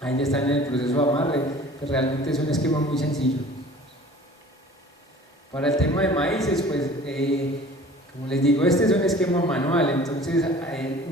Ahí ya están en el proceso de amarre, que realmente es un esquema muy sencillo. Para el tema de maíces, pues como les digo, este es un esquema manual. Entonces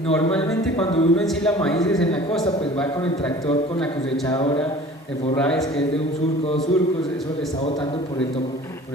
normalmente cuando uno ensila maíces en la costa, pues va con el tractor, con la cosechadora de forrajes, que es de un surco, 2 surcos, eso le está botando por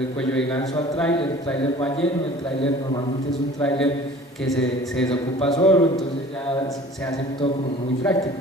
el cuello de ganso al tráiler. El tráiler va lleno, el tráiler normalmente es un tráiler que se desocupa solo, entonces ya se hace todo como muy práctico.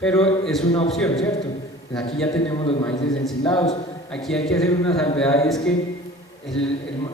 Pero es una opción, ¿cierto? Pues aquí ya tenemos los maíces ensilados. Aquí hay que hacer una salvedad, y es que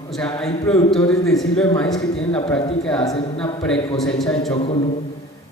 o sea, hay productores de silo de maíz que tienen la práctica de hacer una precosecha de chocolo.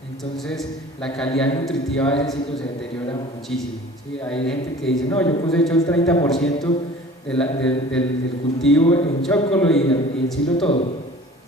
Entonces la calidad nutritiva de ese silo se deteriora muchísimo, ¿sí? Hay gente que dice, no, yo cosecho el 30% del cultivo en chocolo y el silo todo,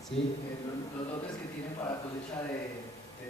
¿sí? Los lotes que tienen para cosecha de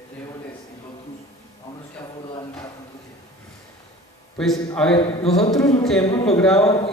tréboles y lotus, ¿a unos que aforo dan cada cuánto tiempo? Pues a ver, nosotros lo que hemos logrado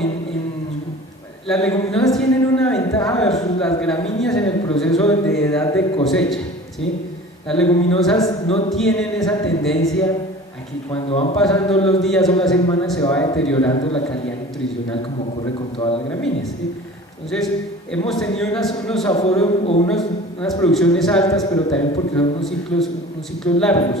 Las leguminosas tienen una ventaja versus las gramíneas en el proceso de edad de cosecha, ¿sí? Las leguminosas no tienen esa tendencia a que cuando van pasando los días o las semanas se va deteriorando la calidad nutricional como ocurre con todas las gramíneas, ¿sí? Entonces hemos tenido unos aforos o unas producciones altas, pero también porque son unos ciclos largos.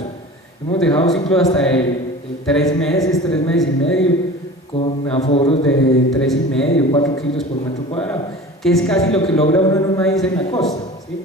Hemos dejado ciclos hasta de 3 meses y medio, con aforos de 3,5, 4 kilos por metro cuadrado, que es casi lo que logra uno en un maíz en la costa, ¿sí?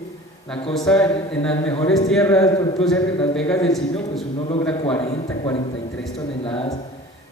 La costa, en las mejores tierras, por ejemplo, en las Vegas del Sino, pues uno logra 40, 43 toneladas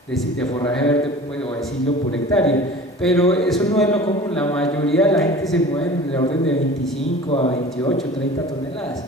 de forraje verde, pues, o de silo por hectárea, pero eso no es lo común. La mayoría de la gente se mueve en el orden de 25 a 28, 30 toneladas.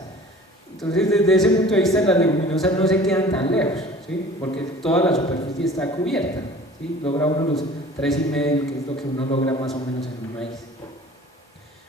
Entonces, desde ese punto de vista, las leguminosas no se quedan tan lejos, ¿sí? Porque toda la superficie está cubierta, ¿sí? Logra uno los 3,5, que es lo que uno logra más o menos en un maíz.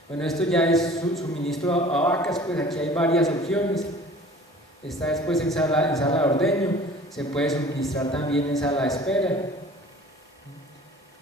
Bueno, esto ya es suministro a vacas, pues aquí hay varias opciones. Esta es pues en sala de ordeño, se puede suministrar también en sala de espera.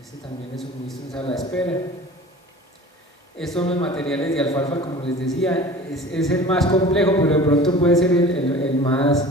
Este también es suministro en sala de espera. Estos son los materiales de alfalfa, como les decía, es el más complejo, pero de pronto puede ser el más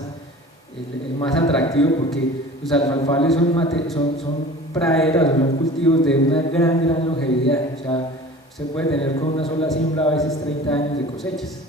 atractivo, porque los alfalfales son praderas, son cultivos de una gran longevidad. O sea, usted puede tener con una sola siembra a veces 30 años de cosechas,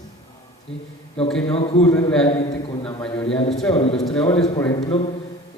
¿sí? Lo que no ocurre realmente con la mayoría de los tréboles. Los tréboles, por ejemplo,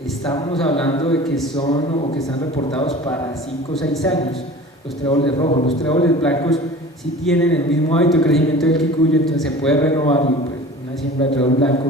estamos hablando de que son o que están reportados para 5 o 6 años. Los tréboles rojos, los tréboles blancos sí tienen el mismo hábito de crecimiento del quicuyo, entonces se puede renovar, y pues una siembra de trébol blanco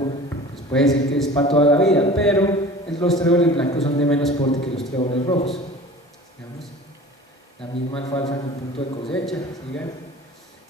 pues puede decir que es para toda la vida, pero los tréboles blancos son de menos porte que los tréboles rojos. Digamos, la misma alfalfa en el punto de cosecha, ¿sigan?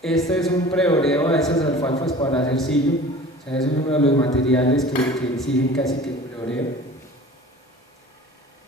Este es un preoreo de esas alfalfas para hacer silo, o sea, es uno de los materiales que exigen casi que el preoreo.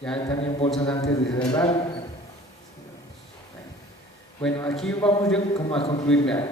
Ya también bolsas antes de cerrar. Bueno, aquí vamos yo como a concluir. Vean,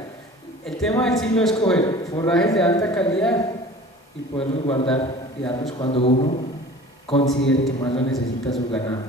el tema del silo es coger forrajes de alta calidad y poderlos guardar y darlos cuando uno considere que más lo necesita su ganado.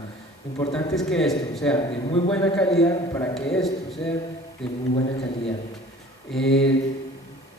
Lo importante es que esto sea de muy buena calidad para que esto sea de muy buena calidad.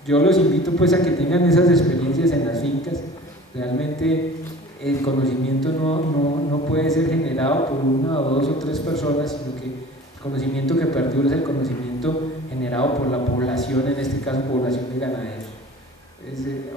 Yo los invito pues a que tengan esas experiencias en las fincas. Realmente el conocimiento no puede ser generado por 1 o 2 o 3 personas, sino que el conocimiento que perdura es el conocimiento generado por la población, en este caso población de ganaderos.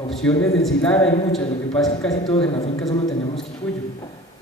Opciones de ensilar hay muchas, lo que pasa es que casi todos en la finca solo tenemos quicuyo.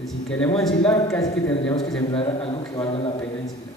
Si queremos ensilar, casi que tendríamos que sembrar algo que valga la pena ensilar.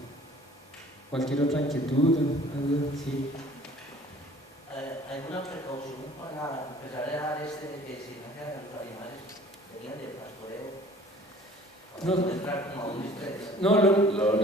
¿Cualquier otra inquietud? Sí. ¿Alguna precaución para empezar a dejar que si no quedan los animales serían de pastoreo?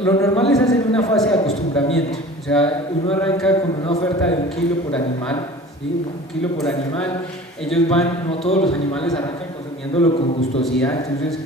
Lo normal es hacer una fase de acostumbramiento. O sea, uno arranca con una oferta de 1 kilo por animal, ¿sí? 1 kilo por animal. Ellos van, no todos los animales arrancan consumiéndolo con gustosidad, entonces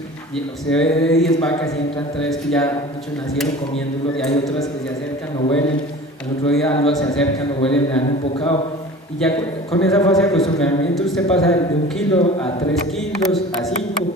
se ve de 10 vacas y entran 3 que ya de hecho nacieron comiéndolo, y hay otras que se acercan, lo huelen, al otro día algo se acercan, lo huelen, le dan un bocado, y ya con esa fase de acostumbramiento usted pasa de 1 kilo a 3 kilos, a 5,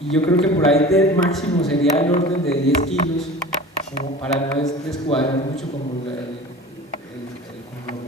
y yo creo que por ahí de máximo sería el orden de 10 kilos, como para no descuadrar mucho como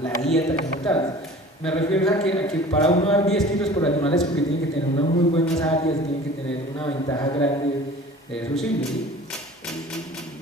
la dieta como tal. Me refiero a que para uno dar 10 kilos por animales, porque tiene que tener unas muy buenas áreas, tiene que tener una ventaja grande de esos hilos, ¿sí?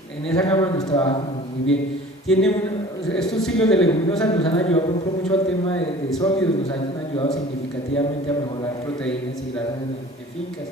En esa gama nos trabaja muy bien. Estos hilos de leguminosas nos han ayudado, por ejemplo, mucho al tema de sólidos, nos han ayudado significativamente a mejorar proteínas y grasas en fincas.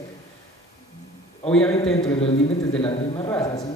Obviamente dentro de los límites de las mismas razas, ¿sí?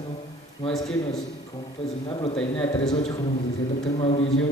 No es que pues una proteína de 3,8, como nos decía el doctor Mauricio,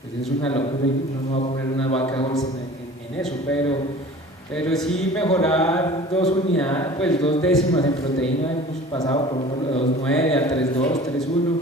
pues es una locura, y uno no va a poner una vaca Holstein en eso, pero sí mejorar 2 unidades, pues 2 décimas en proteína. Hemos pasado por uno de 2,9 a 3,2, 3,1,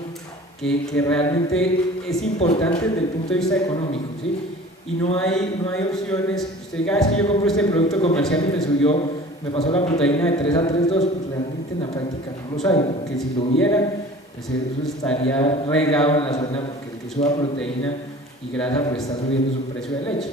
que realmente es importante desde el punto de vista económico, ¿sí? Y no hay opciones. Usted diga, es que yo compro este producto comercial y me pasó la proteína de 3 a 3,2, pues realmente en la práctica no los hay, porque si lo hubiera, pues eso estaría regado en la zona, porque el que suba proteína y grasa pues está subiendo su precio de leche.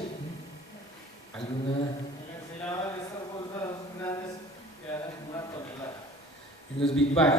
¿Alguna? Estas bolsas grandes que hacen como 1 tonelada. En los Big Bag.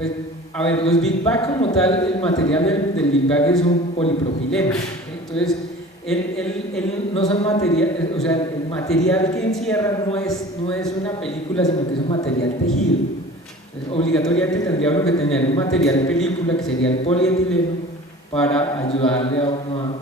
Pues, a ver, los Big Bag como tal, el material del Big Bag es un polipropileno, ¿sí? Entonces, no son materiales, o sea, el material que encierra no es una película, sino que es un material tejido. Entonces, obligatoriamente tendría uno que tener un material película, que sería el polietileno, para ayudarle a uno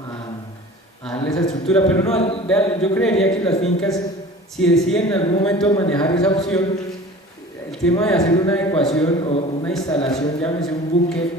a darle esa estructura. Pero no, vean, yo creería que las fincas, si deciden en algún momento manejar esa opción, el tema de hacer una adecuación o una instalación, llámese un búnker,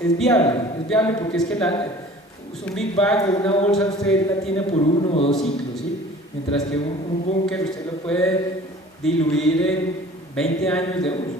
es viable porque es que un Big Bag o una bolsa usted la tiene por 1 o 2 ciclos, ¿sí? Mientras que un búnker usted lo puede diluir en 20 años de uso.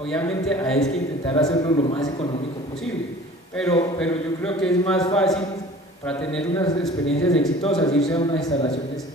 Obviamente hay que intentar hacerlo lo más económico posible, pero yo creo que es más fácil para tener unas experiencias exitosas irse a unas instalaciones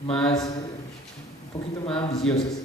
un poquito más ambiciosas.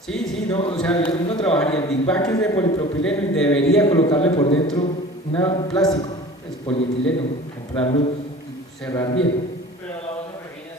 Sí, no, o sea, uno trabajaría el Big Bag, que es de polipropileno, y debería colocarle por dentro un plástico, es polietileno, comprarlo y cerrar bien. Pero la bolsa pequeña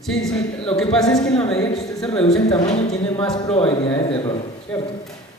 sí es... Sí, lo que pasa es que en la medida que usted se reduce en tamaño tiene más probabilidades de error, ¿cierto?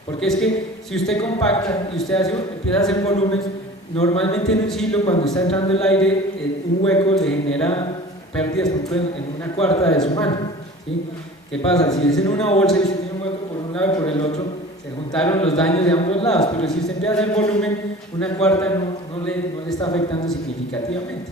Porque es que si usted compacta y usted empieza a hacer volúmenes, normalmente en un silo, cuando está entrando el aire, un hueco le genera pérdidas, por ejemplo, en 1/4 de su mano, ¿sí? ¿Qué pasa? Si es en una bolsa y usted tiene un hueco por un lado y por el otro, se juntaron los daños de ambos lados, pero si usted empieza a hacer volumen, 1/4 no le está afectando significativamente.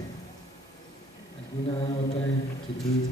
¿Alguna otra inquietud?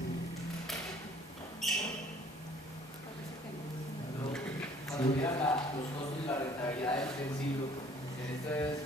Cuando miran los costos y la rentabilidad del silo en estos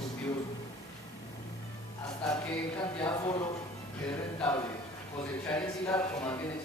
cultivos, ¿hasta qué cantidad de aforo es rentable? ¿Cosechar y ensilar o más bien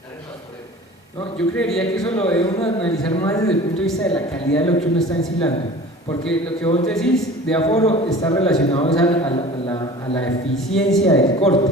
dar el pastoreo? No, yo creería que eso lo debe uno analizar más desde el punto de vista de la calidad de lo que uno está ensilando, porque lo que vos decís de aforo está relacionado a la eficiencia del corte,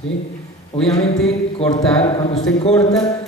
¿sí? Obviamente cuando usted corta,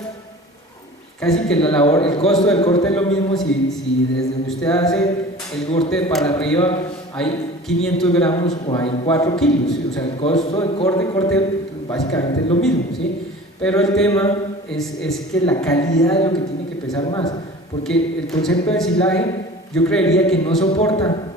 casi que el costo del corte es lo mismo si desde donde usted hace el corte para arriba hay 500 gramos o hay 4 kilos, ¿sí? O sea, el costo del corte básicamente es lo mismo, ¿sí? Pero el tema es que la calidad es lo que tiene que pesar más, porque el concepto de ensilaje yo creería que no soporta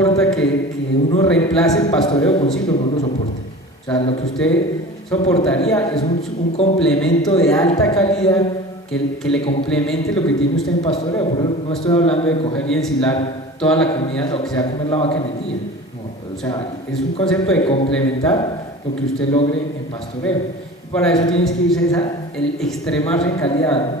que uno reemplace el pastoreo con silo, no lo soporta. O sea, lo que usted soportaría es un complemento de alta calidad que le complemente lo que tiene usted en pastoreo. Por ejemplo, no estoy hablando de coger y ensilar toda la comida, lo que se va a comer la vaca en el día. No, o sea, es un concepto de complementar lo que usted logre en pastoreo. Y para eso tienes que irse el extremarse en calidad.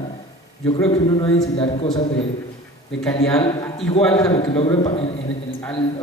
Yo creo que uno no debe ensilar cosas de calidad iguales a lo que logro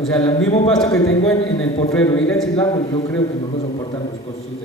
o sea, el mismo pasto que tengo en el potrero, ir a ensilarlo, yo creo que no lo soportan los costos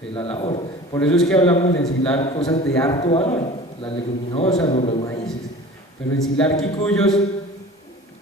de la labor. Por eso es que hablamos de ensilar cosas de alto valor, las leguminosas o los maíces, pero ensilar quicuyos,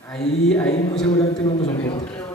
ahí muy seguramente no lo soportan.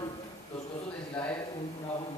Los costos de ensilaje, un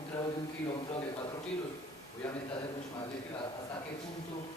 trébol de 1 kilo, un trébol de 4 kilos, obviamente hace mucho más difícil. ¿Hasta qué punto?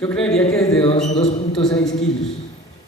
Yo creería que desde 2.6 kilos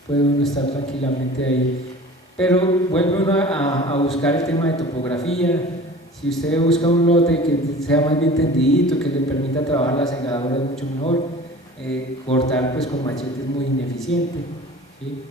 puede uno estar tranquilamente ahí, pero vuelve uno a buscar el tema de topografía. Si usted busca un lote que sea más bien tendidito, que le permita trabajar la segadora es mucho mejor. Cortar pues con machete es muy ineficiente, ¿sí?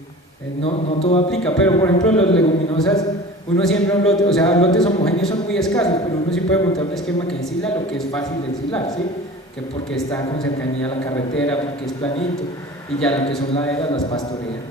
No todo aplica, pero por ejemplo las leguminosas, uno siembra un lote, o sea, los lotes homogéneos son muy escasos, pero uno sí puede montar un esquema que ensila lo que es fácil de ensilar, ¿sí? Que porque está con cercanía a la carretera, porque es planito, y ya lo que son laderas las pastorean.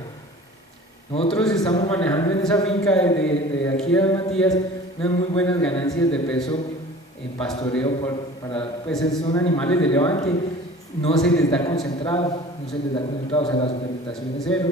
Nosotros estamos manejando en esa finca de aquí a Matías unas muy buenas ganancias de peso en pastoreo, pues son animales de levante, no se les da concentrado, o sea, la suplementación es 0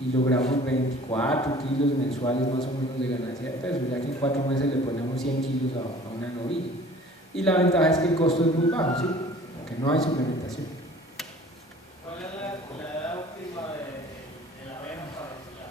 y logramos 24 kilos mensuales más o menos de ganancia de peso, ya que en 4 meses le ponemos 100 kilos a una novilla. Y la ventaja es que el costo es muy bajo, ¿sí? Porque no hay suplementación. ¿Cuál es la edad óptima de la abeja para ensilar?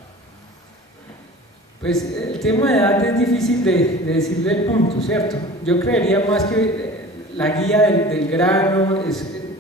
Pues el tema de edad es difícil de decirle el punto, ¿cierto? Yo creería más que la guía del grano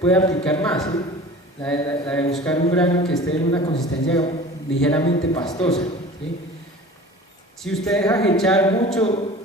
puede aplicar más, ¿sí? La de buscar un grano que esté en una consistencia ligeramente pastosa, ¿sí? Si usted deja echar mucho,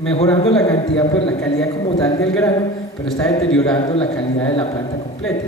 mejorando la cantidad, pues la calidad como tal del grano, pero está deteriorando la calidad de la planta completa,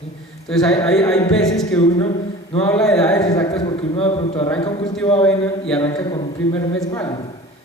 ¿sí? Entonces hay veces que uno no habla de edades exactas porque uno de pronto arranca un cultivo de avena y arranca con un primer mes malo,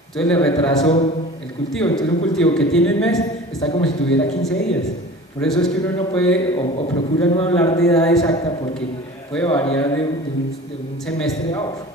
entonces le retrasó el cultivo, entonces un cultivo que tiene un mes está como si tuviera 15 días. Por eso es que uno no puede o procura no hablar de edad exacta porque puede variar de un semestre a otro.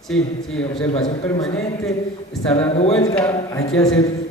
Sí, observación permanente, estar dando vuelta, hay que hacer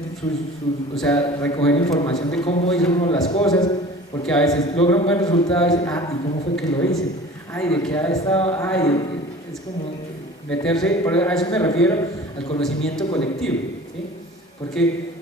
o sea, recoger información de cómo hizo uno las cosas, porque a veces logra un buen resultado y dice, ¿y cómo fue que lo hice? ¿De qué edad estaba? Es como meterse, a eso me refiero al conocimiento colectivo, ¿sí? Porque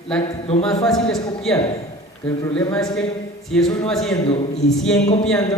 lo más fácil es copiar. Pero el problema es que si es uno haciendo y 100 copiando,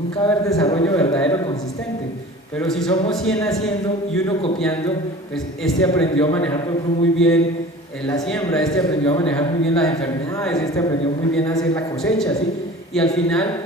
nunca va a haber desarrollo verdadero consistente. Pero si somos 100 haciendo y uno copiando, pues este aprendió a manejar por ejemplo, muy bien la siembra, este aprendió a manejar muy bien las enfermedades, este aprendió muy bien a hacer la cosecha, ¿sí? Y al final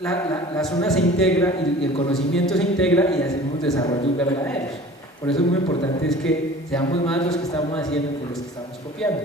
la zona se integra y el conocimiento se integra y hacemos desarrollos verdaderos. Por eso es muy importante es que seamos más los que estamos haciendo que los que estamos copiando.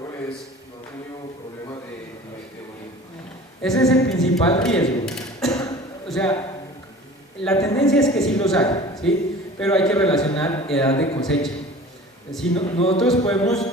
No han tenido problemas de meteoría. Ese es el principal riesgo. O sea, la tendencia es que sí los hay, ¿sí? Pero hay que relacionar edad de cosecha. Si nosotros podemos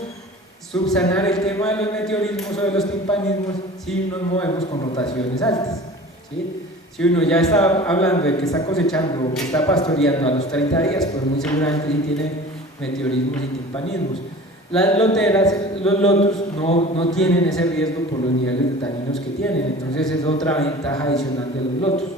subsanar el tema de los meteorismos o de los timpanismos si nos movemos con rotaciones altas, ¿sí? Si uno ya está hablando de que está cosechando o que está pastoreando a los 30 días, pues muy seguramente sí tiene meteorismos y timpanismos. Las loteras, los lotus no tienen ese riesgo por los niveles de taninos que tienen, entonces es otra ventaja adicional de los lotus.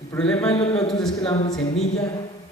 El problema de los lotus es que la semilla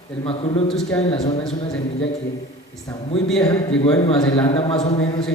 del Maculotus que hay en la zona es una semilla que está muy vieja, llegó de Nueva Zelanda más o menos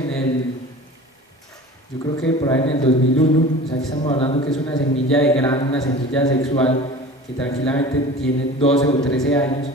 yo creo que por ahí en el 2001, o sea que estamos hablando que es una semilla de grano, una semilla sexual que tranquilamente tiene 12 o 13 años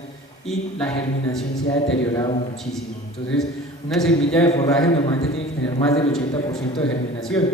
y la germinación se ha deteriorado muchísimo. Entonces, una semilla de forraje normalmente tiene que tener más del 80% de germinación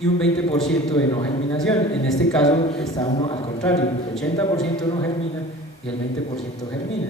y un 20% de no germinación. En este caso está uno al contrario, el 80% no germina y el 20% germina.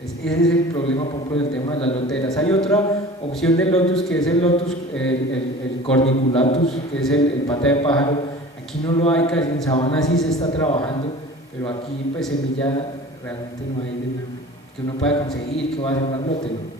Ese es el problema por ejemplo del tema de las loteras. Hay otra opción de lotus que es el lotus, el corniculatus, que es el pata de pájaro. Aquí no lo hay, casi en sabana sí se está trabajando, pero aquí pues semilla realmente no hay de nada que uno pueda conseguir, que va a sembrar lote, ¿no?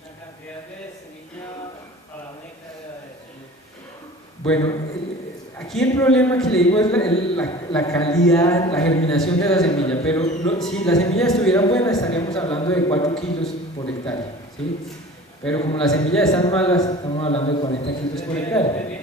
La cantidad de semilla para una hectárea de Bueno, aquí el problema que le digo es la calidad, la germinación de la semilla, pero si las semillas estuvieran buenas estaríamos hablando de 4 kilos por hectárea, ¿sí? Pero como las semillas están malas, estamos hablando de 40 kilos por hectárea. tenía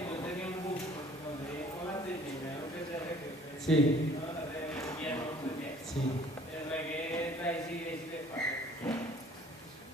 un bus, donde antes y me dio que se Sí. Sí. el reggae trae sí de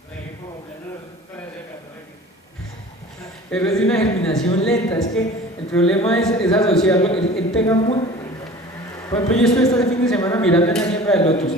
reggae como menos 13 14. Pero es de una germinación lenta, es que el problema es asociarlo, él pega muy... Por ejemplo, yo estuve este fin de semana mirando una siembra de lotus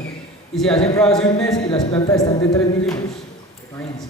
y se ha sembrado hace un mes y las plantas están de 3 milímetros, imagínense.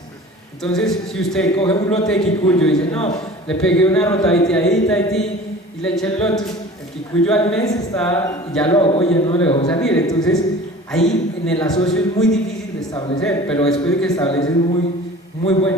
Entonces, si usted coge un lote de quicuyo y dice, no, le pegué una rotaviteadita y le eché el lotus, el quicuyo al mes está, y ya lo ahogó y ya no le dejó salir. Entonces, ahí en el asocio es muy difícil de establecer, pero después de que establece es muy bueno.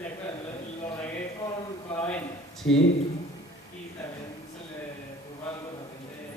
Lo regué con avena. Sí. Y también se le puso algo también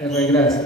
El regras.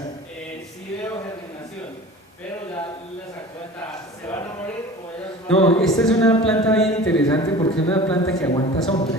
sí veo germinación, pero ya le sacó cuenta, ¿se van a morir o ellas van No, esta es una planta bien interesante porque es una planta que aguanta sombra.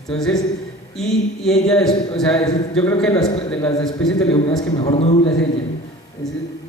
Entonces, y ella es, o sea, yo creo que de las especies de leguminosas que mejor no dura es ella.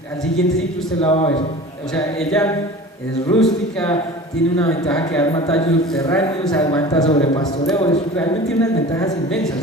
Al siguiente ciclo usted la va a ver. O sea, ella es rústica, tiene una ventaja que arma tallos subterráneos, aguanta sobre pastoreo, realmente tiene unas ventajas inmensas.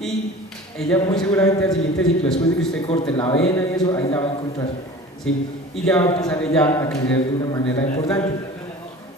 Y ella muy seguramente al siguiente ciclo, después de que usted corte la avena y eso, ahí la va a encontrar, ¿sí? Y ya va a empezar ella a crecer de una manera importante.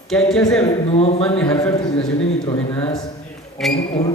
¿Qué hay que hacer? No manejar fertilizaciones nitrogenadas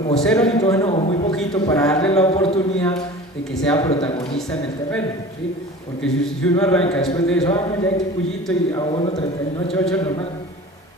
o cero nitrógeno o muy poquito para darle la oportunidad de que sea protagonista en el terreno, ¿sí? Porque si uno arranca después de eso, no, ya hay que cuyito y abono 38 normal,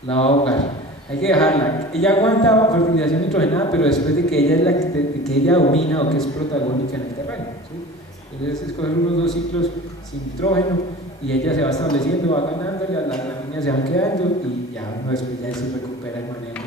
la va a ahogar. Hay que dejarla. Ella aguanta fertilización nitrogenada, pero después de que ella, de que ella domina o que es protagónica en el terreno, ¿sí? Entonces escoger unos 2 ciclos sin nitrógeno y ella se va estableciendo, va ganando, las líneas se van quedando y ya uno después ya se recupera el manejo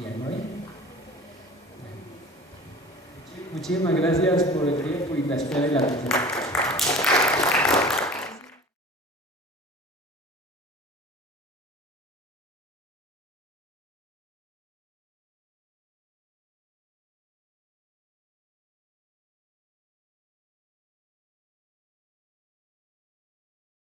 y ahí no hay. Muchísimas gracias por el tiempo y la espera y la atención.